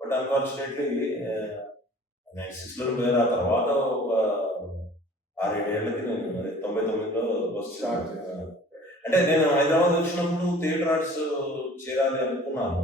బట్ అన్ఫార్చునేట్లీ 96లో పోయారు. ఆ తర్వాత ఒక 6-7 ఏళ్ళకి నేను 99లో స్టార్ట్ చేశాను. అంటే నేను హైదరాబాద్ వచ్చినప్పుడు థియేటర్ ఆర్ట్స్ చేరాలి అనుకున్నాను.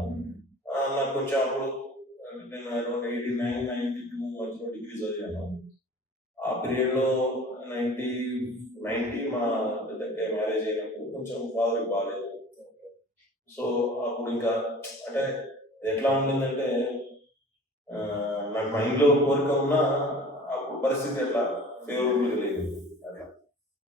నాకు కొంచెం అప్పుడు నేను 89-92 మధ్యలో డిగ్రీ చదివాను. ఆ పీరియడ్లో 90 మా పెద్దకి మ్యారేజ్ అయినప్పుడు కొంచెం ఫాదర్కి బాగాలేదు. సో అప్పుడు ఇంకా అంటే ఎట్లా ఉండిందంటే, నాకు మైండ్లో కోరిక ఉన్నా అప్పుడు పరిస్థితి ఎట్లా ఫేవరబుల్గా లేదు. అట్లా.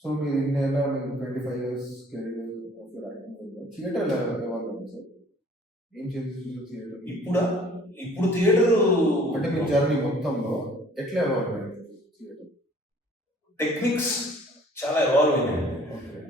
సో మీరు ఇన్నేళ్ళ మీకు 25 years కెరీర్ థియేటర్లో ఎవరు సార్? ఏం చేస్తున్నారు థియేటర్? ఇప్పుడు థియేటర్ అంటే మీ జర్నీ మొత్తంలో ఎట్లా ఎవాల్వ్ అయింది థియేటర్? టెక్నిక్స్ చాలా ఎవాల్వ్ అయినాయి.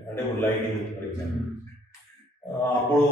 అంటే ఇప్పుడు లైటింగ్ ఫర్ ఎగ్జాంపుల్, అప్పుడు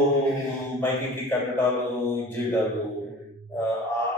మైకి కట్టడాలు చేయడాలు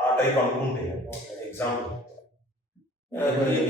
ఆ టైప్ అనుకుంటే ఎగ్జాంపుల్.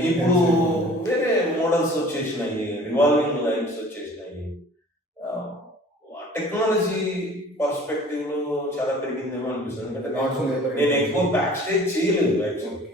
ఇప్పుడు వేరే మోడల్స్ వచ్చేసినాయి, రివాల్వింగ్ లైట్స్ వచ్చేసినాయి. టెక్నాలజీ పర్స్పెక్టివ్ లో చాలా పెరిగిందేమో అనిపిస్తుంది. ఎందుకంటే నేను ఎక్కువ బ్యాక్ స్టేజ్ చేయలేదు యాక్చువల్లీ,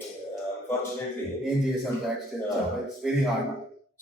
అన్ఫార్చునేట్లీ. ఏం చేశాను back stage, it's very hard.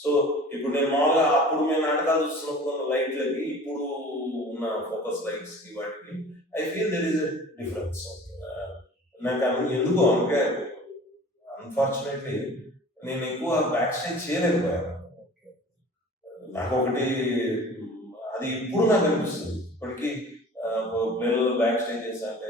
So ఇప్పుడు నేను మామూలుగా అప్పుడు మేము నాటకాలు చూస్తున్నప్పుడు ఉన్న లైట్లకి ఇప్పుడు ఉన్న ఫోకస్ లైట్స్ కి వాటికి I feel there is a difference. నాకు ఎందుకు అంటే అన్ఫార్చునేట్లీ నేను ఎక్కువ బ్యాక్ స్టేజ్ చేయలేకపోయాను. నాకు ఒకటి అది ఇప్పుడు నాకు అనిపిస్తుంది. ఇప్పటికీ పిల్లలు బ్యాక్ స్టేజ్ చేస్తా అంటే,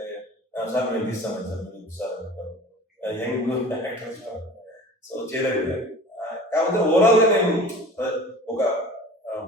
సార్ మేము తీస్తాను సార్, మీరు సార్ యంగ్ యాక్టర్స్. సో చేయలేకపోయాను. కాకపోతే ఓవరాల్గా నేను ఒక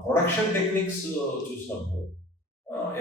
ప్రొడక్షన్ టెక్నిక్స్ చూసినప్పుడు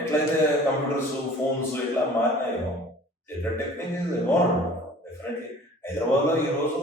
ఎట్లయితే కంప్యూటర్స్, ఫోన్స్ ఇట్లా మారినాయో, theatre technique is evolved definitely. హైదరాబాద్లో ఈరోజు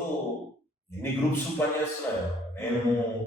ఎన్ని గ్రూప్స్ పనిచేస్తున్నాయో. నేను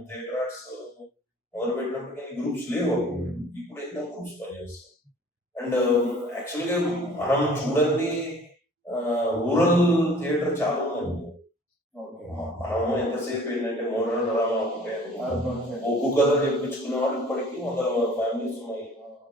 థియేటర్ ఆర్ట్స్ మొదలుపెట్టినప్పటికీ గ్రూప్స్ లేవు అప్పుడు. ఇప్పుడు ఇంకా గ్రూప్స్ పనిచేస్తాయి. అండ్ యాక్చువల్గా మనం చూడండి రూరల్ థియేటర్ చాలా ఉందండి. మనము ఎంతసేపు ఏంటంటే మోడర్న్ డ్రామా ఉంటే ఒగ్గు కథ చెప్పించుకునే వాళ్ళు ఇప్పటికీ 100 ఫ్యామిలీస్ ఉన్నాయి.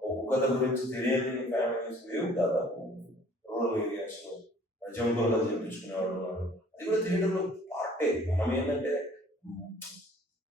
ఒగ్గు కథ గురించి తెలియని ఫ్యామిలీస్ లేవు దాదాపు రూరల్ ఏరియాస్లో. జంపుల కథ చెప్పించుకునే వాళ్ళు ఉన్నారు. అది కూడా థియేటర్లో పార్టే. మనం ఏంటంటే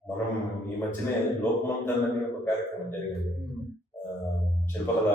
మనం ఈ మధ్యనే లోకమంతన్ అనే ఒక కార్యక్రమం జరిగింది. శిల్పకళ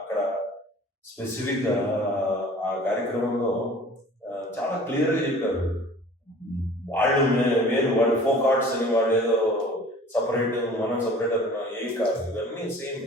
అక్కడ స్పెసిఫిక్గా ఆ కార్యక్రమంలో చాలా క్లియర్గా చెప్పారు. వాళ్ళు వేరు, వాళ్ళు ఫోక్ ఆర్ట్స్ అని వాళ్ళు ఏదో సపరేట్, మనం సపరేట్ అనుకున్నా ఏం కాదు. ఇవన్నీ సేమ్,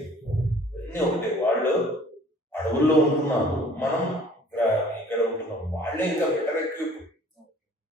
ఇవన్నీ ఒకటే. వాళ్ళు అడవుల్లో ఉంటున్నారు, మనం ఇక్కడ ఉంటున్నాం. వాళ్ళే ఇంకా బెటర్ ఎక్విప్.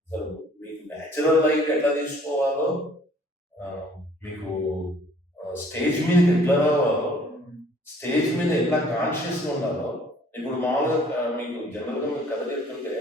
అసలు మీకు న్యాచురల్ లైట్ ఎట్లా తీసుకోవాలో, మీకు స్టేజ్ మీద ఎట్లా రావాలో, స్టేజ్ మీద ఎట్లా కాన్షియస్గా ఉండాలో. ఇప్పుడు మామూలుగా మీకు జనరల్గా మీకు కథ చెప్తుంటే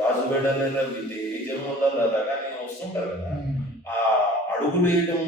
రాజు బెడల ఇది జన్మల రకాన్ని వస్తుంటారు కదా, ఆ అడుగు వేయడం,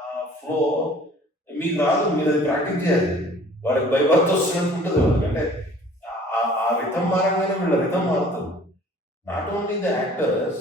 ఆ ఫ్లో మీకు రాదు. మీరు అది ప్రాక్టీస్ చేయాలి. వాళ్ళకి భయభర్త వస్తున్నట్టు ఉంటుంది వాళ్ళకి. అంటే ఆ రిథం మారంగానే వీళ్ళ రిథం మారుతుంది. Not only the actors,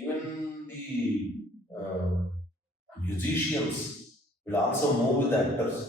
even the musicians will also move with actors.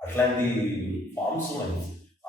అట్లాంటి ఫార్మ్స్ ఉన్నాయి.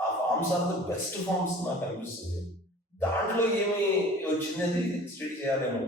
ఆ forms are the best forms నాకు అనిపిస్తుంది. దాంట్లో ఏమి వచ్చింది స్టడీ చేయాలేమో.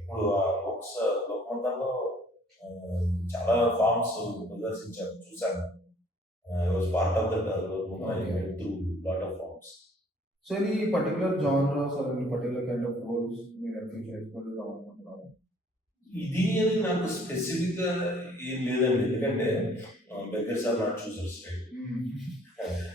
ఇప్పుడు లోకమంతంలో చాలా ఫార్మ్స్ ప్రదర్శించారు, చూశాను. Part of that lot of forms. So any particular genres or any particular kind of roles మీరు ఫ్యూచర్ ఎక్స్ప్లోర్ చేద్దామనుకుంటున్నారా? ఇది అని నాకు స్పెసిఫిక్గా ఏం లేదండి. ఎందుకంటే బెగ్గర్స్ ఆర్ నాట్ చూసర్స్.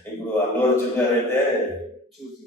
ఇప్పుడు అల్లు అర్జున్ గారు అయితే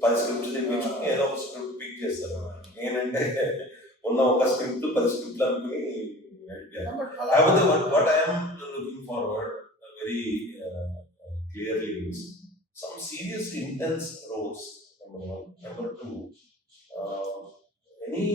10 స్క్రిప్ట్స్ తెప్పించుకుని ఏదో ఒక స్క్రిప్ట్ పిక్ చేస్తారు. నేనంటే ఉన్న ఒక స్క్రిప్ట్ 10 స్క్రిప్ట్లు అనుకుని కాకపోతే what I'm looking forward very clearly means some serious intense roles. Number 1. Number 2, any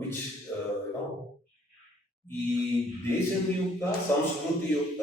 which ఈ దేశం యొక్క సంస్కృతి యొక్క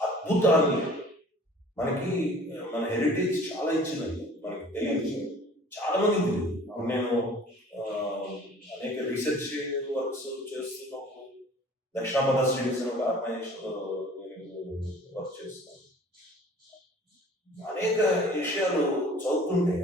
అద్భుతాన్ని, మనకి మన హెరిటేజ్ చాలా ఇచ్చినట్టు మనకి తెలియదు, చాలా మంది తెలియదు. నేను అనేక రీసెర్చ్ వర్క్స్ చేస్తున్నప్పుడు దక్షిణాపథ స్టడీస్ అనే ఒక ఆర్గనైజేషన్లో వర్క్ చేస్తున్నాను. అనేక విషయాలు చదువుతుంటే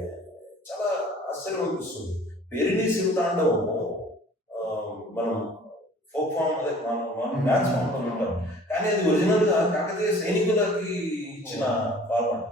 చాలా ఆశ్చర్యం అనిపిస్తుంది. పేరిణి శివతాండవము మనం ఫోక్ ఫామ్, అదే మనం డాన్స్ ఫామ్ అని ఉంటాం, కానీ అది ఒరిజినల్గా కాకతీయ సైనికులకి ఇచ్చిన ఫార్మాట్.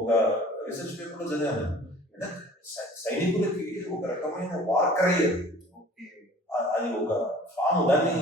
ఒక రీసెర్చ్ పేపర్లో చదివాను. అంటే సైనికులకి ఒక రకమైన వార్క్రై, అది ఒక ఫామ్, దాన్ని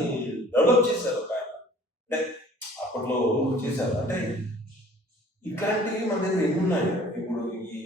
డెవలప్ చేశారు ఒక ఆయన. అంటే అప్పట్లో చేశారు. అంటే ఇట్లాంటివి మన దగ్గర ఎన్ని ఉన్నాయి. ఇప్పుడు ఈ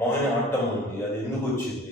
మోహిని ఆటం ఉంది, అది ఎందుకు వచ్చింది,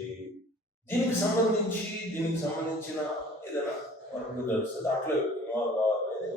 దీనికి సంబంధించిన ఏదైనా వర్క్ తెలుస్తుంది, దాంట్లో ఇన్వాల్వ్ కావాలనేది.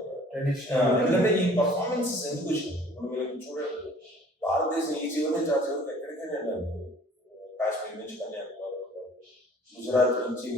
ఎందుకంటే ఈ పర్ఫార్మెన్సెస్ ఎందుకు వచ్చింది. ఇప్పుడు మీరు చూడండి, భారతదేశం ఈ చివరి నుంచి ఆ చివరికి ఎక్కడికైనా వెళ్ళండి. కాశ్మీర్ నుంచి కన్యాకుమారి, గుజరాత్ నుంచి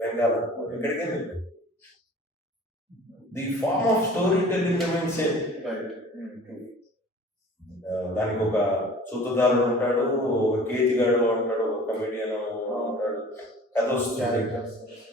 బెంగాల్, ఎక్కడికైనా వెళ్ళండి. The form of storytelling remains same. దానికి ఒక సూత్రధారుడు ఉంటాడు, ఒక కేతిగాడు ఉంటాడు, ఒక కమెడియన్ ఉంటాడు, కథ వస్తుంది,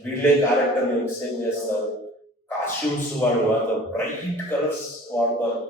వీళ్ళే క్యారెక్టర్ని ఎక్స్చేంజ్ చేస్తారు. కాస్ట్యూమ్స్ వాడతారు, బ్రైట్ కలర్స్ వాడతారు.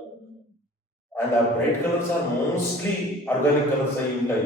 అండ్ ఆ bright colours are mostly organic colours అయి ఉంటాయి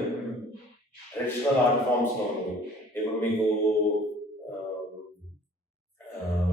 ట్రెడిషనల్ ఆర్ట్ ఫామ్స్ లో. ఇప్పుడు మీకు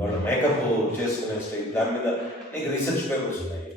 వాళ్ళ మేకప్ చేసుకునే స్టైల్, దాని మీద నీకు రీసెర్చ్ పేపర్స్ ఉన్నాయి.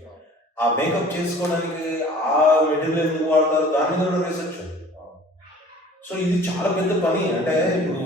ఆ మేకప్ చేసుకోవడానికి ఆ మెటీరియల్ ఎందుకు వాడతారు, దాని మీద కూడా రీసెర్చ్ ఉంది. సో ఇది చాలా పెద్ద పని. అంటే ఇప్పుడు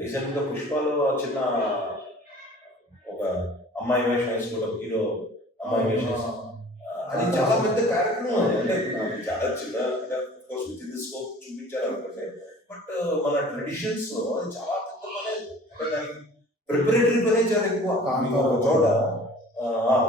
రీసెంట్గా పుష్పలో చిన్న ఒక అమ్మాయి వేషం వేసుకోవడం, హీరో అమ్మాయి వేషం, అది చాలా పెద్ద కార్యక్రమం. అంటే చాలా చిన్న, విత్ ఇన్ ది స్కోప్ చూపించాలనుకుంటే, బట్ మన ట్రెడిషన్స్ లో అది చాలా పెద్ద పని. అంటే దానికి ప్రిపరేటరీ పని చాలా ఎక్కువ. చోట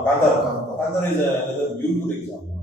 కాంతార ఈజ్ బ్యూటిఫుల్ ఎగ్జాంపుల్.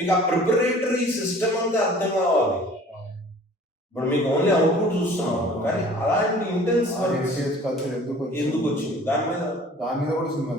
మీకు ఆ ప్రిపరేటరీ సిస్టమ్ అంతా అర్థం కావాలి. ఇప్పుడు మీకు ఓన్లీ అవుట్పుట్ చూస్తున్నాం, కానీ అలాంటి ఇంటెన్స్ హెరిటేజ్ కల్చర్ ఎందుకు వచ్చింది దాని మీద కూడా సినిమా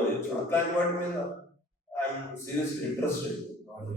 చేయొచ్చు అట్లాంటి వాటి మీద I'm seriously interested.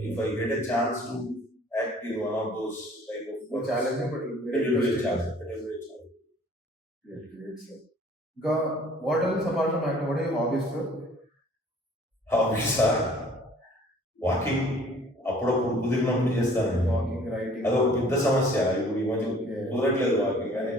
If I get a chance to act in one of those type of challenging but ఇంకా what else apart from acting, what are your hobbies sir? హాబీసా? వాకింగ్ అప్పుడప్పుడు కుదిరినప్పుడు చేస్తాను. Walking, writing. అదొక పెద్ద సమస్య ఇప్పుడు ఈ మధ్య కుదరట్లేదు వాకింగ్. కానీ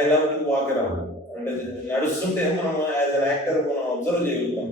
I love to walk around. అంటే నడుస్తుంటే మనం యాజ్ అన్ యాక్టర్ మనం అబ్జర్వ్ చేయగలుగుతాం,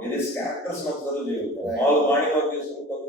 వేరే క్యారెక్టర్స్ అబ్జర్వ్ చేయగలుగుతాం. వాళ్ళు మార్నింగ్ వాక్ చేసుకుంటాం,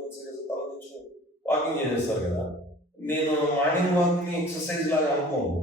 వాకింగ్ చేసేస్తారు కదా. నేను మార్నింగ్ వాక్ ని ఎక్సర్సైజ్ లాగా అనుకోను,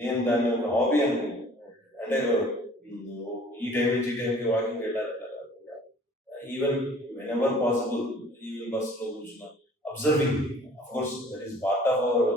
నేను దాన్ని ఒక హాబీ అనుకోను. అంటే ఈ టైం నుంచి ఈ టైంకి వాకింగ్ వెళ్ళాలి కాకుండా even whenever possible, even బస్సులో కూర్చున్నా observing. Of course that is part of our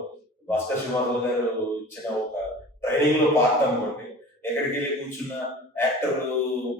Bhaskar Sivarao garu ఇచ్చిన ఒక ట్రైనింగ్ లో పార్ట్ అనుకోండి. ఎక్కడికి వెళ్ళి కూర్చున్న యాక్టర్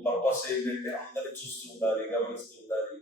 పర్పస్ ఏంటంటే అందరిని చూస్తూ ఉండాలి, గమనిస్తూ ఉండాలి.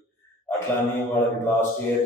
అట్లా అని వాళ్ళకి లాస్ట్ ఇయర్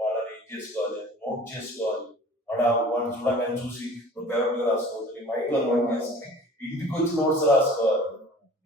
వాళ్ళని చేసుకోవాలి, నోట్ చేసుకోవాలి. వాళ్ళు చూడగానే చూసి పేపర్ రాసుకోవాలి, మైండ్ లో నోట్ చేసుకుని ఇంటికి వచ్చి నోట్స్ రాసుకోవాలి.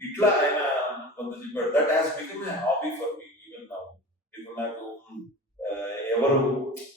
ఇట్లా ఆయన కొంత చెప్పాడు. That has become a hobby for me even now. ఇప్పుడు నాకు ఎవరు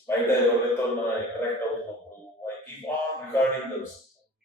బయట ఎవరైతే ఇంటరాక్ట్ అవుతున్నప్పుడు I keep on recording those.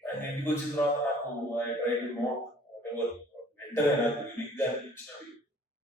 And ఇంటికి వచ్చిన తర్వాత నాకు I try to note what ever వెంటనే నాకు యూనిక్ గా అనిపించినవి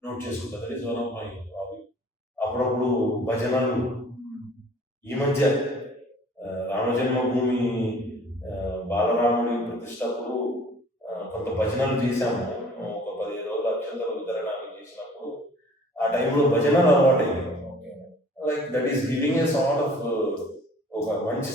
నోట్ చేసుకుంటా. That is one of my hobby. అప్పుడప్పుడు భజనలు, ఈ మధ్య రామజన్మభూమి బాలరాముడి ప్రతిష్టప్పుడు కొంత భజనలు చేశాము. ఒక 15 రోజుల అక్షంతల వితరణ చేసినప్పుడు ఆ టైంలో భజనలు అలవాటైంది. Like that is giving a sort of ఒక మంచి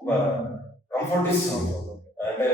ఒక కంఫర్ట్ ఇస్తుంది. అంటే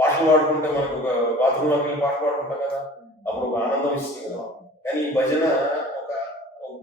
పాటలు పాడుకుంటే మనకు ఒక బాత్రూంలోకి వెళ్ళి పాట పాడుకుంటాం కదా, అప్పుడు ఒక ఆనందం ఇస్తుంది కదా. కానీ ఈ భజన ఒక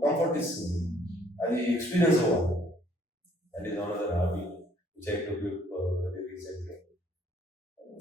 కంఫర్ట్ ఇస్తుంది, అది ఎక్స్పీరియన్స్ అవ్వాలి. That is one of the hobby which I took very recently.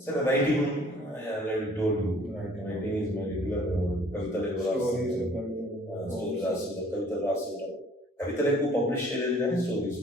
సరే, writing writing is my regular. కవితలు రాస్తుంటాను. కవితలు ఎక్కువ పబ్లిష్ చేయలేదు, కానీ స్టోరీస్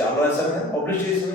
చాలా రాశాను, కానీ పబ్లిష్ చేసిన.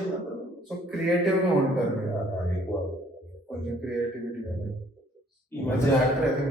సో క్రియేటివ్ గా ఉంటారు ఎక్కువ, కొంచెం క్రియేటివిటీ. ఈ మధ్య యాక్టర్ అయితే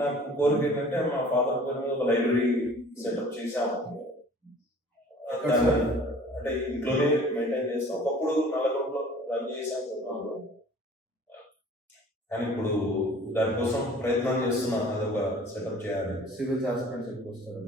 నాకు కోరిక ఏంటంటే మా ఫాదర్ పేరు మీద ఒక లైబ్రరీ సెటప్ చేశాము. అంటే ఇంట్లోనే మెయింటైన్ చేస్తాం. ఒకప్పుడు నల్లగొండలో రన్ చేశాము, కానీ ఇప్పుడు దానికోసం ప్రయత్నం చేస్తున్నాం. అదొక సెటప్ చేయాలి. సివిల్ ఆస్పిరెంట్స్ ఎక్కువ వస్తారు?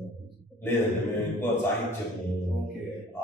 లేదండి, మేము ఎక్కువ సాహిత్యము,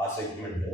ఆ సెగ్మెంట్.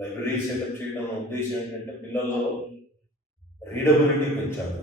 లైబ్రరీ సెటప్ చేయడం ఉద్దేశం ఏంటంటే పిల్లల్లో రీడబిలిటీ పెంచాలి.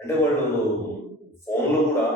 అంటే వాళ్ళు ఫోన్లో కూడా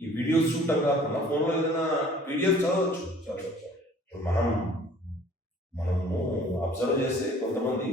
ఈ వీడియోస్ చూడటం కాకుండా ఫోన్లో ఏదైనా పీడిఎఫ్ చదవచ్చు. ఇప్పుడు మనము అబ్జర్వ్ చేస్తే కొంతమంది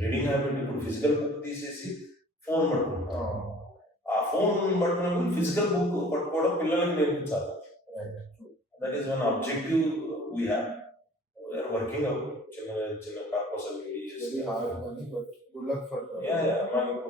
రీడింగ్ హ్యాబిట్, ఇప్పుడు ఫిజికల్ బుక్ తీసేసి ఫోన్ పట్టుకుంటాం. ఆ ఫోన్ పట్టుకున్నప్పుడు ఫిజికల్ బుక్ పట్టుకోవడం పిల్లలకి నేర్పించాలి. That is one objective we have. We're working out చిన్న చిన్న కార్పొసల్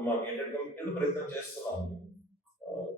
మా గేటెడ్ కమిటీలో ప్రయత్నం చేస్తున్నాము.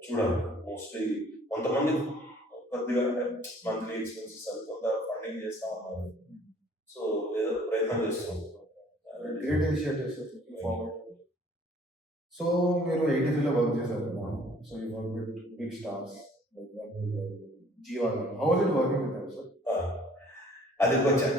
చూడాలి. మోస్ట్లీ కొంతమంది కొద్దిగా మంత్లీ ఎక్స్పెన్సెస్ అవి కొంత ఫండింగ్ చేస్తా ఉన్నారు. సో ఏదో ప్రయత్నం చేస్తున్నాం. Great initiatives. సో మీరు 83లో వర్క్ చేశారు కదా, so you work with big stars Jiiva. How was it working with them sir? అది కొంచెం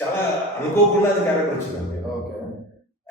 చాలా అనుకోకుండా అది క్యారెక్టర్ వచ్చిందండి. ఓకే.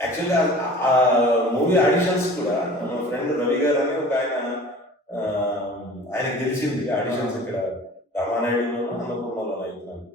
యాక్చువల్గా ఆ మూవీ ఆడిషన్స్ కూడా మా ఫ్రెండ్ రవి గారు అని ఒక ఆయనకు తెలిసింది ఆడిషన్స్ ఇక్కడ రామానాయుడులో అన్నపూర్ణలో అవుతున్నాను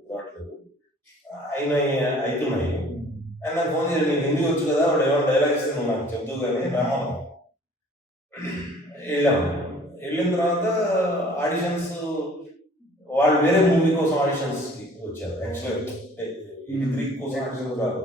అవుతున్నాయి. ఆయన నాకు ఫోన్ చేసి, నీకు హిందీ వచ్చు కదా, వాడు ఏమైనా డైలాగ్ ఇస్తే నువ్వు నాకు చెప్తూ కానీ రామాను వెళ్ళిన తర్వాత ఆడిషన్స్ వాళ్ళు వేరే మూవీ కోసం ఆడిషన్స్కి వచ్చారు. యాక్చువల్గా 83 కోసం కాదు,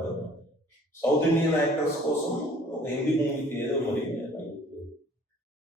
సౌత్ ఇండియన్ యాక్టర్స్ కోసం ఒక హిందీ మూవీకి ఏదో మరి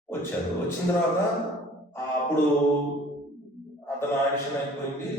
వచ్చారు. వచ్చిన తర్వాత అప్పుడు అతను ఆడిషన్ అయిపోయింది.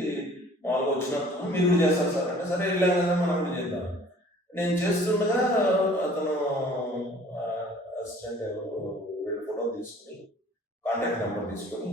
మామూలుగా వచ్చినప్పుడు మీరు కూడా చేస్తారు సార్ అంటే, సరే వెళ్ళాం కదా మనం కూడా చేద్దాం. నేను చేస్తుండగా అతను అసిస్టెంట్ 2 ఫోటోలు తీసుకుని కాంటాక్ట్ నెంబర్ తీసుకొని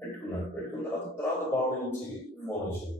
పెట్టుకున్నాడు. పెట్టుకున్న తర్వాత బాంబే నుంచి ఫోన్ వచ్చింది,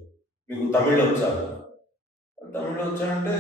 మీకు తమిళ్ వచ్చా? తమిళ్ వచ్చా అంటే,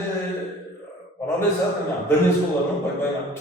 పర్వాలేదు సార్ నేను అర్థం చేసుకోగలను, బట్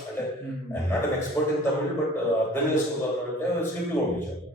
అంటే I'm not an expert in Tamil, but అర్థం చేసుకోగలను అంటే స్క్రిప్ట్ పంపించాను,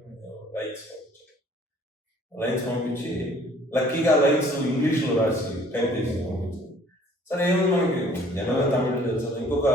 లైన్స్ పంపించి లక్కీగా లైన్స్ ఇంగ్లీష్లో రాసి టైప్ చేసి పంపించాను. సరే ఏమో మనకి జనరల్గా తమిళ్ తెలుసు. ఇంకొక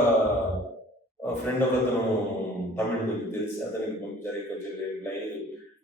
ఫ్రెండ్ ఒకతను తమిళ్ మీకు తెలిసి అతనికి పంపించారు, కొంచెం లైన్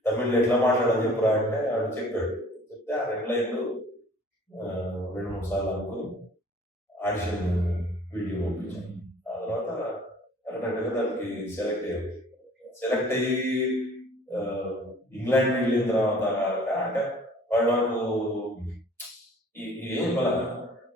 తమిళ్లో ఎట్లా మాట్లాడాలని చెప్పురా అంటే వాడు చెప్పాడు. చెప్తే ఆ 2 లైన్లు 2-3 సార్లు అనుకుని ఆడిషన్ వీడియో పంపించాను. ఆ తర్వాత కరెక్ట్గా దానికి సెలెక్ట్ అయ్యాం. సెలెక్ట్ అయ్యి ఇంగ్లాండ్ వెళ్ళిన తర్వాత అంటే వాడు నాకు ఏం పల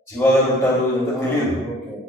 జీవా గారు ఉంటారు ఇంత తెలియదు.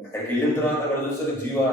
అక్కడికి వెళ్ళిన తర్వాత అక్కడ చూస్తే జీవా,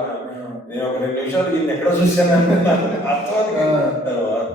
నేను ఒక 2 నిమిషాలు ఈయన ఎక్కడ చూశాను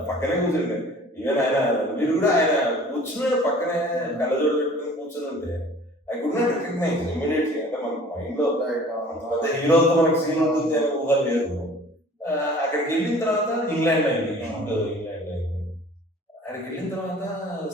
పక్కనే కూర్చుండే. ఈవెన్ ఆయన మీరు కూడా ఆయన కూర్చున్నాడు పక్కనే కళ్ళజోడు పెట్టుకుని కూర్చుని ఉంటే I could not recognise immediately. అంటే మనకు మైండ్లో పెద్ద హీరోతో మనకి సీన్ ఉంటుంది అని ఊహ లేదు. అక్కడికి వెళ్ళిన తర్వాత ఇంగ్లాండ్ అయింది, ఇంగ్లాండ్ అయింది. అక్కడికి వెళ్ళిన తర్వాత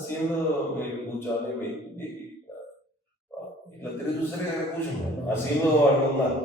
సీన్లో మీరు కూర్చోవాలి, ఇట్లా తిరిగి చూసరి కూర్చున్నాను. ఆ సీన్లో వాళ్ళు ఉన్నారు.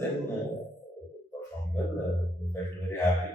Then very happy.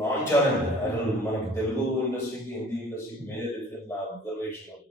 Non challenge అసలు మనకి తెలుగు ఇండస్ట్రీకి హిందీ ఇండస్ట్రీకి మేజర్ డిఫరెన్స్ నా అబ్జర్వేషన్.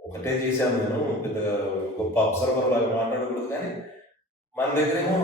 ఒకటే చేశాను నేను, పెద్దగా గొప్ప అబ్జర్వర్ లాగా మాట్లాడకూడదు, కానీ మన దగ్గర ఏమో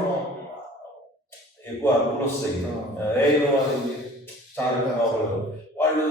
ఎక్కువ అర్థులు వస్తాయి. వాళ్ళు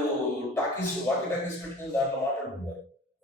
టాకీస్ వాకి టాకీస్ పెట్టుకుని దాంట్లో మాట్లాడుకుంటారు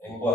ఎక్కువ.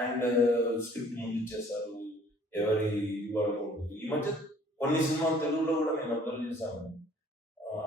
అండ్ స్క్రిప్ట్ ముందు ఇచ్చేస్తారు ఎవరి వాళ్ళు. ఈ మధ్య కొన్ని సినిమాలు తెలుగులో కూడా నేను అబ్జర్వ్ చేశాను.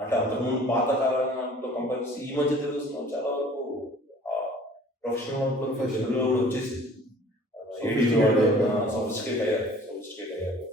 అంటే అంతకుముందు పాత కాలంతో కంపేర్ చేసి ఈ మధ్య తెలుగు సినిమాలు చాలా వరకు ప్రొఫెషనల్ కూడా వచ్చేసి సోఫిస్టికేట్ అయ్యారు.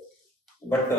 బట్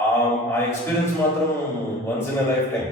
ఆ ఎక్స్పీరియన్స్ మాత్రం వన్స్ ఇన్ లైఫ్ టైం.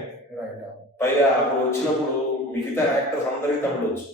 పైగా అప్పుడు వచ్చినప్పుడు మిగతా యాక్టర్స్ అందరికీ తమిళ వచ్చు,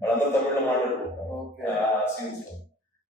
వాళ్ళందరూ తమిళ్లో మాట్లాడుకుంటారు సీన్స్ లో.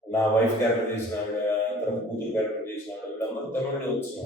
నా వైఫ్ క్యారెక్టర్ చేసిన ఆవిడ, తర్వాత కూతురు క్యారెక్టర్ చేసిన ఆవిడ, వీళ్ళందరూ తమిళలో వచ్చిన.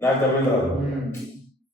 నాకు తమిళ రాదు,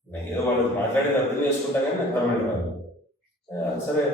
నేను ఏదో వాళ్ళు మాట్లాడేది అర్థం చేసుకుంటా కానీ నాకు తమిళ రాదు. సరే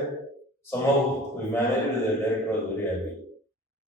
somehow we managed. Director was very happy.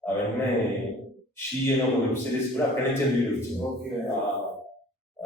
ఆ వెంటనే షీ అనే ఒక వెబ్ సిరీస్ కూడా అక్కడి నుంచే లీడ్ వచ్చింది,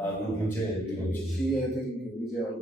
ఆ గ్రూప్ నుంచే లీడ్ వచ్చింది. విజయవాడ.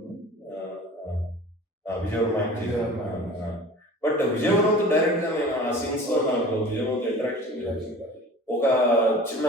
బట్ విజయవాడతో డైరెక్ట్ గా నేను ఆ సీన్స్ లో నాకు విజయవాడతో ఇంటరాక్షన్ లేదు. ఒక చిన్న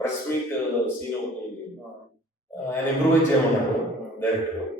ప్రెస్ మీట్ సీన్ ఒకటి ఉంది, ఆయన ఇంప్రూవైజ్ చేయమన్నాడు డైరెక్టర్.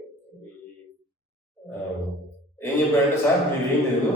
ఏం చెప్పాడంటే, సార్ మీరు ఏం లేదు,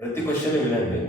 ప్రతి క్వశ్చన్ వినండి,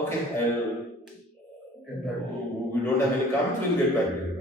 okay we don't have any comments, will get back to you.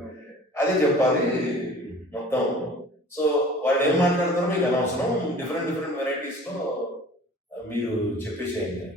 అదే చెప్పాలి మొత్తం. సో వాళ్ళు ఏం మాట్లాడతారో మీకు అనవసరం, డిఫరెంట్ వెరైటీస్లో మీరు చెప్పేసేయండి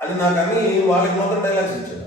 అని నాకు అని వాళ్ళకి మాత్రం డైలాగ్స్ ఇచ్చాను.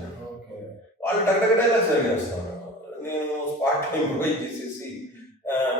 వాళ్ళు టక్ డైలాగ్స్ అడిగేస్తాను, నేను స్పాట్లో ఇంప్రూవైజ్ చేసేసి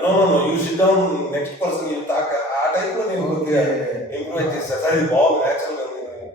no you sit down, next person you talk, ఆ టైప్లో నేను ఇంప్రూవైజ్ చేస్తాను. సార్ ఇది బాగుంది, న్యాచురల్గా ఉంది.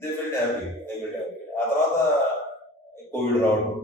They felt happy. ఆ తర్వాత కోవిడ్ రావడం,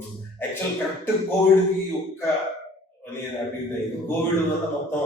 యాక్చువల్ కరెక్ట్ కోవిడ్కి ఒక్క కోవిడ్ వల్ల మొత్తం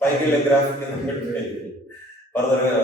పైకి వెళ్ళే గ్రాఫిక్ కింద పెట్టిపోయింది. ఫర్దర్గా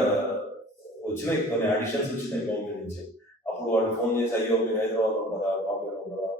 వచ్చినాయి కొన్ని ఆడిషన్స్ వచ్చినాయి బాంబే నుంచి. అప్పుడు వాళ్ళు ఫోన్ చేసి, అయ్యో మీరు హైదరాబాద్ ఉంటారా, బాంబేలో ఉంటారా,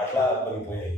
అట్లా కొన్ని పోయాయి.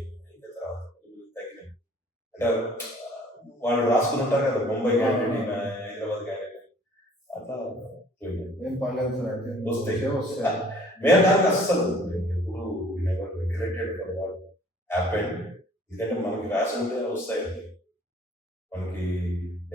తగ్గినాయి అంటే వాళ్ళు రాసుకుని ఉంటారు కదా, ముంబై క్యాండిడేట్, హైదరాబాద్ క్యాండిడేట్, అట్లా వస్తాయి. మేము దానికి అస్సలు ఎప్పుడు never regretted for what happened. ఎందుకంటే మనకి రాసి ఉంటే వస్తాయండి. మనకి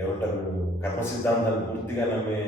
ఏమంటారు, కర్మ సిద్ధాంతాన్ని పూర్తిగా నమ్మే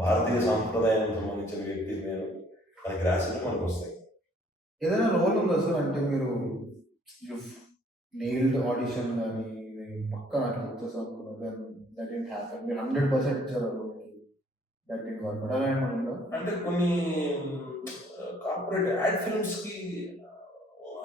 భారతీయ సాంప్రదాయానికి సంబంధించిన వ్యక్తి నేను, మనకి రాసి మనకు వస్తాయి. ఏదైనా రోల్ ఉందా సార్? అంటే మీరు నెయిల్డ్ ఆడిషన్ కానీ పక్క నాకు వచ్చేసి అనుకున్నారు, దట్ డెంట్ హ్యాపెన్, మీరు 100% ఇచ్చారు దట్ డెంట్ వర్క్, అలా ఏమైనా ఉందా? అంటే కొన్ని కార్పొరేట్ యాడ్ ఫిల్మ్స్కి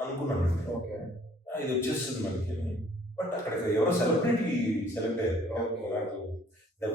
అనుకున్నానండి. ఓకే. ఇది వచ్చేస్తుంది మనకి అని. బట్ అక్కడ ఎవరో సెలబ్రిటీ సెలెక్ట్ అయ్యారు. Okay. నాకు అంటే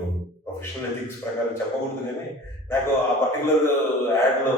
ప్రొఫెషనల్ ఎథిక్స్ ప్రకారం చెప్పకూడదు కానీ నాకు ఆ పర్టికులర్ యాడ్లో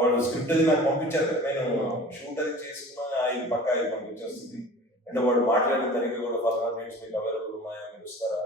వాళ్ళు స్క్రిప్ట్ అది నాకు పంపించారు కదా, నేను షూట్ అది చేసుకున్నా ఇది పక్కా ఇది పంపించేస్తుంది. అంటే వాడు మాట్లాడిన దానికి కూడా ఫస్ట్ డేట్స్ మీకు అవైలబుల్ ఉన్నాయా, మీరు వస్తారా,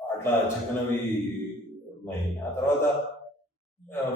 అట్లా చెప్పినవి ఉన్నాయి. ఆ తర్వాత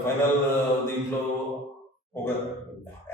ఫైనల్ దీంట్లో ఒక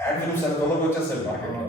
యాడ్ ఫిల్మ్స్ అని తొందరగా వచ్చేస్తాయి మార్కెట్లో.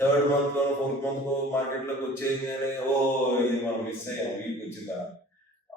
3rd month లో 4th month లో మార్కెట్లోకి వచ్చేయగానే ఓ ఇది మనం మిస్ అయ్యాం, వీక్ వచ్చిందా.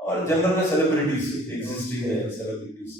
వాళ్ళు జనరల్గా సెలబ్రిటీస్, ఎగ్జిస్టింగ్ సెలబ్రిటీస్,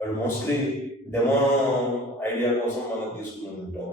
వాళ్ళు మోస్ట్లీ డెమో ఐడియా కోసం మనం తీసుకుని ఉంటాం.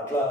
అట్లా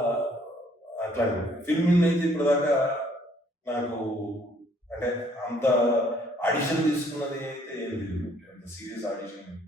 అట్లాంటి ఫిల్మ్ అయితే ఇప్పటిదాకా నాకు అంటే అంత ఆడిషన్ తీసుకున్నది అయితే ఏం లేదు, అంత సీరియస్ ఆడిషన్.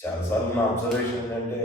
చాలాసార్లు నా అబ్జర్వేషన్ ఏంటంటే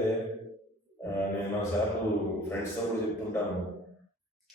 నేను సార్లు ఫ్రెండ్స్తో కూడా చెప్తుంటాను,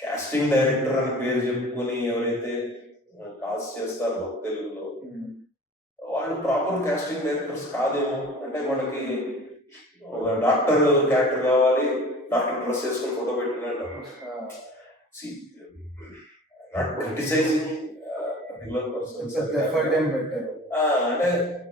కాస్టింగ్ డైరెక్టర్ అని పేరు చెప్పుకొని ఎవరైతే కాస్ట్ చేస్తారో తెలుగులో వాళ్ళు ప్రాపర్ కాస్టింగ్ డైరెక్టర్స్ కాదేమో. అంటే మనకి ఒక డాక్టర్ క్యారెక్టర్ కావాలి, డాక్టర్ డ్రెస్ వేసుకొని ఫోటో పెట్టుకున్నాడు. నాట్ క్రిటిసైజింగ్ పర్టికులర్ పర్సన్స్, అంటే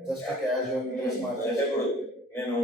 జస్ట్ క్యాజువల్ అంటే ఇప్పుడు నేను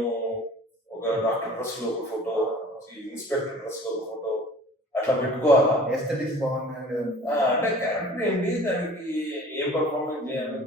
ఒక డాక్టర్ డ్రెస్ లో ఒక ఫోటో, ఇన్స్పెక్టర్ డ్రెస్ లో ఒక ఫోటో అట్లా పెట్టుకోవాలా. ఎస్థెటిక్స్ బాగుంది అంటే క్యారెక్టర్ ఏంటి, దానికి ఏ పర్ఫార్మెన్స్ చేయాలి.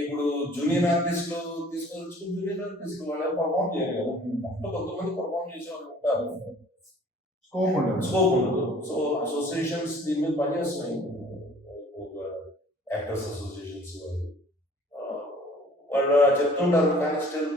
ఇప్పుడు జూనియర్ ఆర్టిస్ట్ లో తీసుకోవచ్చు, జూనియర్ ఆర్టిస్ట్ వాళ్ళే పర్ఫార్మ్ చేయాలి కదా. అంటే కొంతమంది పర్ఫార్మ్ చేసే వాళ్ళు ఉంటారు, స్కోప్ ఉండదు. సో అసోసియేషన్స్ దీని మీద పనిచేస్తున్నాయి, ఒక యాక్టర్స్ అసోసియేషన్స్ వాళ్ళు చెప్తుంటారు, కానీ స్టిల్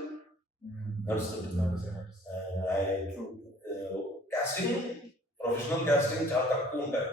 నడుస్తుంటుంది. కాస్టింగ్, ప్రొఫెషనల్ కాస్టింగ్ చాలా తక్కువ ఉన్నాయి.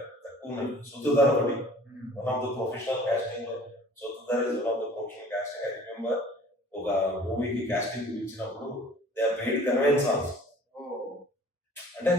సూత్రధార ఒకటి, one of the professional casting. Sutradhara is one of the professional casting. I remember ఒక మూవీకి కాస్టింగ్ ఇచ్చినప్పుడు they are paid conveyance songs. అంటే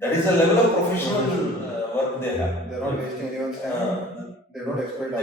that is the level of professional work they have. They are not wasting anyone's time. They don't expect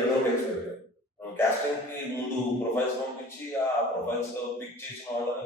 casting కి ముందు ప్రొఫైల్స్ పంపించి ఆ ప్రొఫైల్స్ లో పిక్ చేసిన వాళ్ళని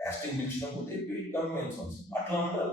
కాస్టింగ్ పిలిచినప్పుడు దే పెయిడ్ కన్వెన్స్ సాంగ్స్. అట్లా ఉంటారు.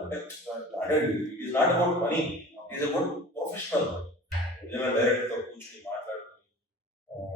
అంటే it is not about money, it is about professional. ఏదైనా డైరెక్టర్ తో కూర్చొని మాట్లాడుతుంది,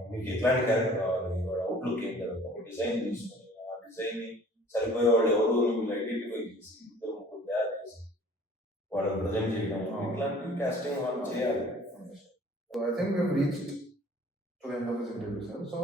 మీకు ఎట్లాంటి క్యారెక్టర్ కావాలి, వాడు అవుట్లుక్ ఏంటి, ఒక డిజైన్ తీసుకొని ఆ డిజైన్ ని సరిపోయే వాళ్ళు ఎవరు మీరు ఐడెంటిఫై చేసి 2-3 తయారు చేసి వాళ్ళని ప్రజెంట్ చేయడం, ఇట్లాంటి కాస్టింగ్ వాళ్ళు చేయాలి. So I think we've reached to the end of this interview, sir. So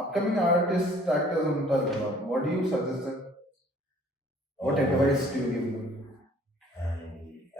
upcoming artists, actors ఉంటారు కదా, what do you suggest them? What advice do you give them?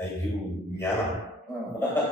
I give జ్ఞానం.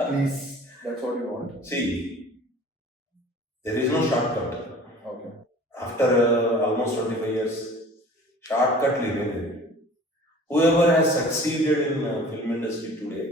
Please, that's what you want. See, there is no shortcut. Okay. After almost 25 years, shortcut living. Whoever has succeeded in film industry today,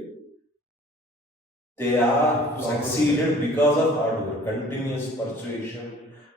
they are succeeded because of hard work, continuous persuasion,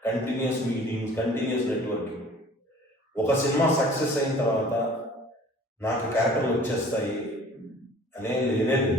continuous meetings, continuous networking. ఒక సినిమా సక్సెస్ అయిన తర్వాత నాకు క్యారెక్టర్లు వచ్చేస్తాయి అనే లేదు.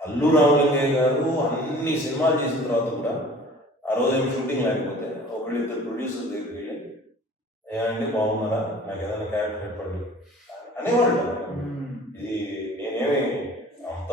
అల్లు రామలింగయ్య గారు అన్ని సినిమాలు చేసిన తర్వాత కూడా ఆ రోజు ఏమి షూటింగ్ లేకపోతే ఒకళ్ళు 2 ప్రొడ్యూసర్ దగ్గరికి వెళ్ళి ఏమండి బాగున్నారా, నాకు ఏదైనా క్యారెక్టర్ చెప్పండి అనేవాళ్ళు. ఇది నేనేమి అంత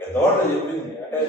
పెద్దవాళ్ళు చెప్పింది అంటే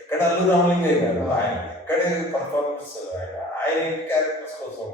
ఎక్కడ అల్లు రామలింగయ్య గారు ఆయన ఎక్కడే పర్ఫార్మెన్స్ ఆయన క్యారెక్టర్స్ కోసం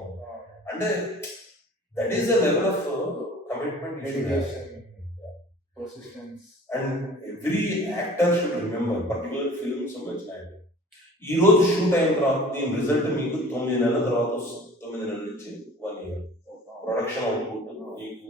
అంటే that is the level of commitment, dedication, persistence. And every actor should remember particular films వచ్చినాయండి. ఈ రోజు షూట్ అయిన తర్వాత దీని రిజల్ట్ మీకు 9 నెలల తర్వాత వస్తుంది. 9 నెలల నుంచి 1 year ప్రొడక్షన్ అవుట్పుట్, మీకు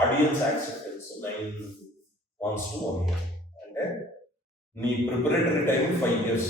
audience acceptance 9 months to 1 year. అంటే నీ ప్రిపరేటరీ టైం 5 years.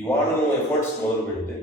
ఇవాళ నువ్వు ఎఫర్ట్స్ మొదలు పెడితే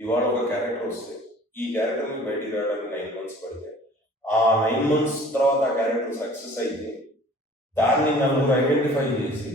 ఇవాళ ఒక క్యారెక్టర్ వస్తే ఈ క్యారెక్టర్ మీకు బయటికి రావడానికి 9 months పడితే ఆ 9 months తర్వాత ఆ క్యారెక్టర్ సక్సెస్ అయితే దాన్ని నలుగురు ఐడెంటిఫై చేసి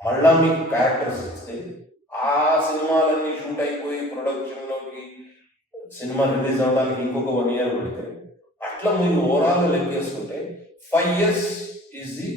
మళ్ళా మీకు క్యారెక్టర్స్ ఇస్తే ఆ సినిమాలన్నీ షూట్ అయిపోయి ప్రొడక్షన్లోకి సినిమా రిలీజ్ అవ్వడానికి ఇంకొక 1 year పడితే అట్లా మీరు ఓవరాల్ లెక్కేసుకుంటే 5 years is the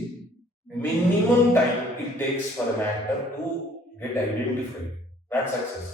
minimum time it takes for an actor to get identified, not success.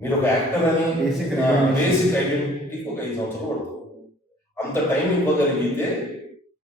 మీరు ఒక యాక్టర్ అని బేసిక్ ఐడెంటిటీకి ఒక 5 సంవత్సరాలు పడుతుంది. అంత టైం ఇవ్వగలిగితే,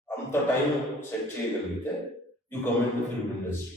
అంత టైం సెట్ చేయగలిగితే you come in to film industry.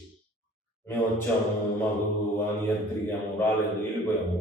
మేము వచ్చాము, మాకు 1 ఇయర్ తిరిగాము, రాలేదు, వెళ్ళిపోయాము.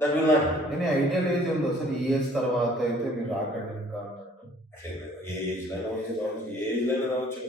That will not. Any ideal age ఉందా సార్? ఈ ఏజ్ తర్వాత అయితే మీరు రాకండి ఇంకా అన్నట్టు? ఏ ఏజ్లో అయినా వచ్చి రావచ్చు, ఏ ఏజ్లో అయినా రావచ్చు.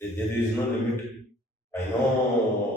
There is no limit. I know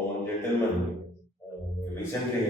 one gentlemen recently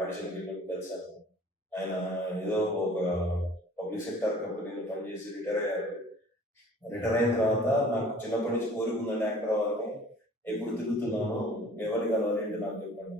audition people కలిసాను. ఆయన ఏదో ఒక పబ్లిక్ సెక్టర్ కంపెనీలో పనిచేసి రిటైర్ అయ్యారు. రిటైర్ అయిన తర్వాత నాకు చిన్నప్పటి నుంచి కోరిక ఉందండి యాక్టర్ అవ్వాలని. ఎప్పుడు తిరుగుతున్నాను, ఎవరికి కలవాలి ఏంటి నాకు చెప్పండి.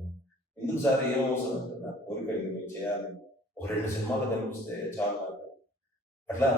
ఎందుకు సార్ ఏం అవసరం అంటే నాకు కోరిక నేను చేయాలి, ఒక 2 సినిమాలు కనిపిస్తే చాలు నాకు. అట్లా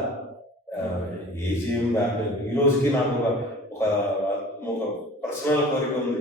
ఏజ్ ఏం రాలేదు. ఈ రోజుకి నాకు ఒక ఒక పర్సనల్ కోరిక ఉంది,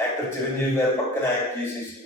యాక్టర్ చిరంజీవి గారి పక్కన యాక్ట్ చేసేసి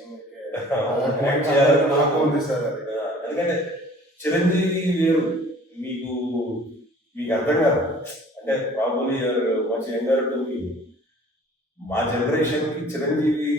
యాక్ట్ చేయాలని నాకు ఉంది సార్ అది. ఎందుకంటే చిరంజీవి వేరు, మీకు మీకు అర్థం కాదు. అంటే probably much younger to me. మా జనరేషన్కి చిరంజీవి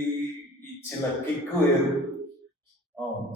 ఇచ్చిన కిక్ వేరు,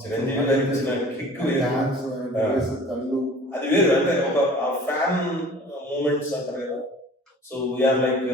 చిరంజీవి గారు ఇచ్చిన కిక్ వేరు, డాన్స్, వాయిస్, కళ్ళు అది వేరు. అంటే ఒక ఫ్యాన్ మూమెంట్స్ అంటారు కదా. So we're like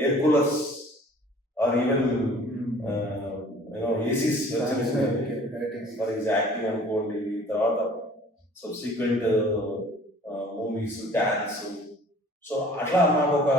air coolers or even ACs for his acting అనుకోండి. తర్వాత సబ్సిక్వెంట్ మూవీస్, డాన్స్. సో అట్లా మాకు ఒక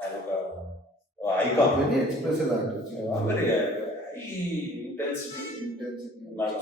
ఆయన ఒక icon, very expressive actor, very high intensity. నాకు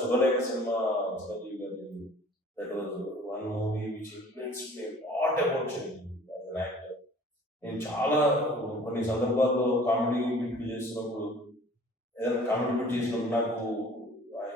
శుభలేఖ సినిమా చిరంజీవి గారి, that was one movie which influenced me lot about Chiranjeevi as an actor. నేను చాలా కొన్ని సందర్భాల్లో కామెడీ బిట్లు చేసినప్పుడు, ఏదైనా కామెడీ బిట్ చేసినప్పుడు నాకు I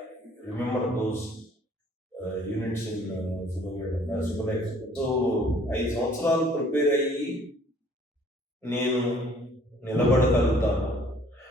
remember those units in Subhalekha. So 5 సంవత్సరాలు ప్రిపేర్ అయ్యి నేను నిలబడగలుగుతాను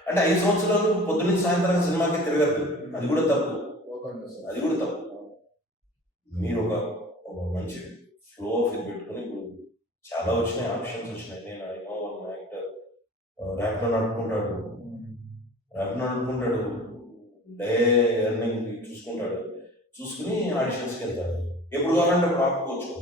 అంటే 5 సంవత్సరాలు పొద్దున్న సాయంత్రం సినిమాకి తిరగద్దు, అది కూడా తప్పు, అది కూడా తప్పు. మీరు ఒక మంచి ఫ్లో ఆఫ్ ఇది పెట్టుకుని, ఇప్పుడు చాలా వచ్చినాయి, ఆప్షన్స్ వచ్చినాయి. నేను ఐ నో వన్ యాక్టర్ ర్యాప్లో నడుపుకుంటాడు, డే ఎర్నింగ్ చూసుకుని ఆడిషన్స్కి వెళ్తాడు. ఎప్పుడు కావాలంటే అప్పుడు ఆపుకోవచ్చు.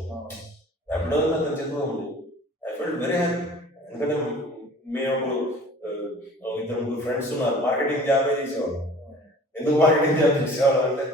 ర్యాపిడో అతని చేతిలో ఉంది. I felt very happy. ఎందుకంటే మేము అప్పుడు 2-3 ఫ్రెండ్స్ ఉన్నారు, మార్కెటింగ్ జాబే చేసేవాళ్ళం. ఎందుకు మార్కెటింగ్ జాబ్ చేసేవాళ్ళం అంటే,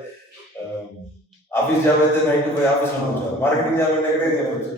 ఆఫీస్ జాబ్ అయితే 9 to 5 ఆఫీస్లో వచ్చారు, మార్కెటింగ్ జాబ్ అంటే ఎక్కడే చేయవచ్చు,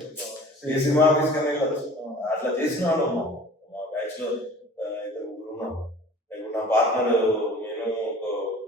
ఏ సినిమా ఆఫీస్ కన్నా వెళ్ళచ్చు. అట్లా చేసిన వాళ్ళం మా బ్యాచ్లో 2-3 ఉన్నాం. ఇప్పుడు నా పార్ట్నర్, నేను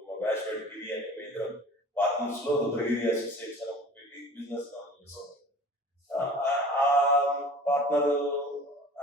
మా బ్యాచ్ మేట్ గిరి అని, మీ ఇద్దరం పార్ట్నర్స్లో రుద్రగిరి అసోసియేట్స్ అని బిజినెస్ చేస్తాం. ఆ పార్ట్నర్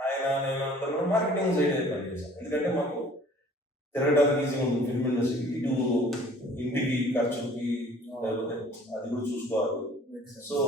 ఆయన, నేను అందరూ మార్కెటింగ్ సైడ్ పనిచేసాం. ఎందుకంటే మాకు తిరగడానికి ఈజీ ఉంటుంది ఫిల్మ్ ఇండస్ట్రీ. ఇటు ఇంటికి ఖర్చుకి లేకపోతే అది కూడా చూసుకోవాలి. సో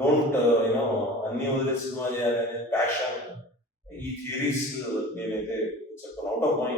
డోంట్ యూనో అన్ని వదిలే సినిమా చేయాలనే ప్యాషన్, ఈ థియరీస్ నేనైతే చెప్పను. Out of my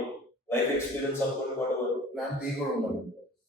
life experience అనుకోండి, వాట్ ఎవర్. ప్లాన్ బి కూడా ఉండాలి,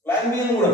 ప్లాన్ బి కూడా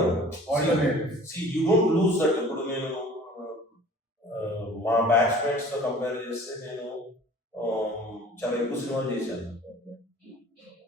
alternative. You don't lose that. ఇప్పుడు నేను మా బ్యాచ్మేట్స్తో కంపేర్ చేస్తే నేను చాలా ఎక్కువ సినిమాలు చేశాను.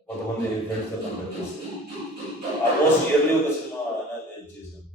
కొంతమంది ఫ్రెండ్స్తో కంపేర్ చేస్తే ఆల్మోస్ట్ ఇయర్లీ ఒక సినిమా చేశాను.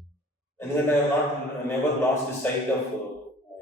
ఎందుకంటే I never lost the sight of my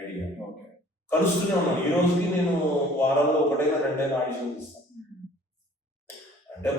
idea. కలుస్తూనే ఉన్నాను. ఈ రోజుకి నేను వారాల్లో 1-2 ఆడిషన్ ఇస్తాను. అంటే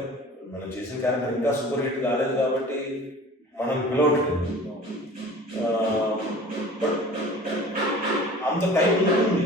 మనం చేసిన క్యారెక్టర్ ఇంకా సూపర్ హిట్ కాలేదు కాబట్టి మనం పిలవట్లేదు. బట్ అంత టైం ఉంటుంది,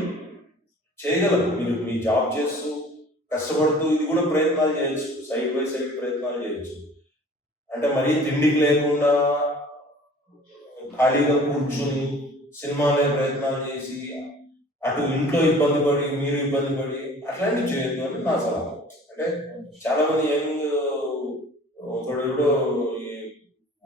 చేయగలరు. మీరు మీ జాబ్ చేస్తూ కష్టపడుతూ ఇది కూడా ప్రయత్నాలు చేయొచ్చు, సైడ్ బై సైడ్ ప్రయత్నాలు చేయొచ్చు. అంటే మరీ తిండికి లేకుండా ఖాళీగా కూర్చుని సినిమాలే ప్రయత్నాలు చేసి అటు ఇంట్లో ఇబ్బంది పడి మీరు ఇబ్బంది పడి అట్లాంటివి చేయొద్దు అని నా సలహా. అంటే చాలా మంది యంగ్ ఒకడు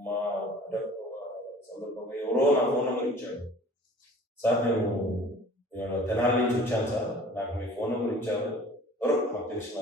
మా సందర్భంగా ఎవరో నా ఫోన్ నెంబర్ ఇచ్చాడు. సార్ నేను తెనాలి నుంచి వచ్చాను సార్, నాకు మీ ఫోన్ నెంబర్ ఇచ్చారు, ఎవరో మాకు తెలిసిన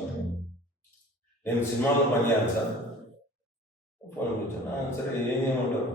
నేను సినిమాలో పనిచేయాలి సార్, ఫోన్ నెంబర్ ఇచ్చాను. సరే ఏం చేయమంటారు,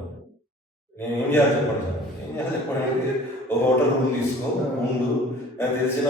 నేను ఏం చేయాలి చెప్పండి సార్. ఏం చేయాలి చెప్పండి, ఒక హోటల్ రూమ్ తీసుకో ఉండు, నాకు తెలిసిన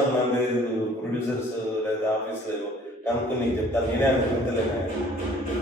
ప్రొడ్యూసర్స్ లేదా ఆఫీస్లో కనుక్కొని నీకు చెప్తాను, నేనే అనుకుంటలేను.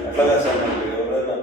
అట్లాగా సార్ నాకు ఎవరైనా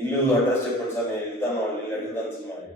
ఇల్లు అడ్రస్ చెప్పండి సార్, నేను వెళ్తాను, వాళ్ళు ఇల్లు అడుగుతాను సినిమా అని.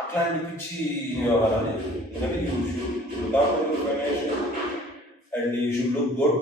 అట్లాంటి పిచ్చి వ్యవహారాలు ఎందుకంటే you should financial and you should look good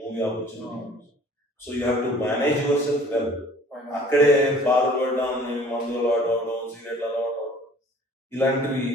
movie opportunity. So you have to manage your self well. అక్కడే బాధలు పడడం, మందులు వాడడం, సిగరెట్లు అలవాటం, ఇలాంటివి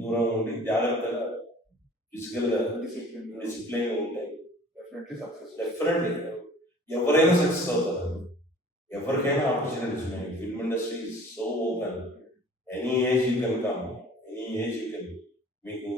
దూరం ఉండి జాగ్రత్తగా ఫిజికల్గా డిసిప్లైన్ ఉంటే డెఫినెట్లీ ఎవరైనా సక్సెస్ అవుతారు. ఎవరికైనా ఆపర్చునిటీస్ ఉన్నాయి. Film industry is so open. Any age you can come, any age you can. మీకు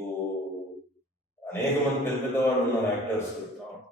అనేక మంది పెద్ద పెద్ద వాళ్ళు ఉన్నారు యాక్టర్స్.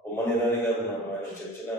బొమ్మని ఇరానీ గారు ఉన్నారు. ఆయన చిన్న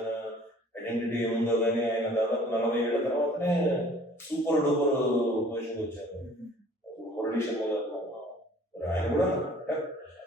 ఐడెంటిటీ ఏముందో కానీ ఆయన దాదాపు 40 ఏళ్ల తర్వాతనే సూపర్ డూపర్ పొజిషన్కి వచ్చారు. మురళీ శర్మ గారు ఆయన కూడా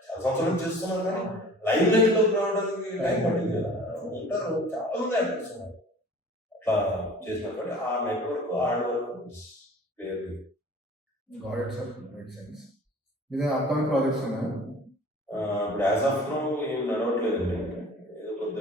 చాలా సంవత్సరాలు చేస్తున్నారు కానీ లైవ్ లైట్లోకి రావడానికి టైం పట్టింది కదా. ఉంటారు చాలా మంది యాక్టర్స్ ఉన్నారు అట్లా చేసినప్పుడు. ఆ network hard work clearly got it sir, make sense. ఇది అప్కమింగ్ ప్రాజెక్ట్స్ ఉన్నాయా? ఇప్పుడు యాజ్ ఆఫ్ నో ఏం నడవట్లేదండి. ఏదో కొద్ది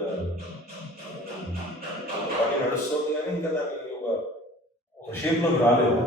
పని నడుస్తుంది కానీ ఇంకా దాన్ని ఒక షేప్లోకి రాలేదు.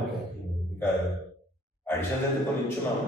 ఇంకా అడిషనల్ అయితే కొన్ని ఇచ్చున్నాము.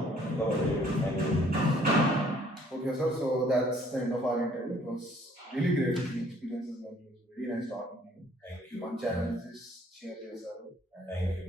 Okay, sir. So that's the end of our interview. It was really great. The experiences were very nice talking to you. Thank you. One channel is share చేశారు. Thank you.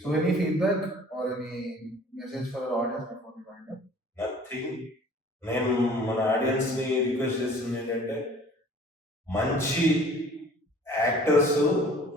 So any feedback or any message for our audience before we wind up? Nothing. నేను మన ఆడియన్స్ని రిక్వెస్ట్ చేస్తుంది ఏంటంటే మంచి యాక్టర్స్,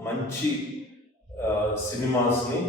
మంచి సినిమాస్ని,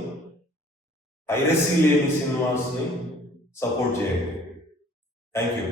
పైరసీ లేని సినిమాస్ని సపోర్ట్ చేయండి. Thank you.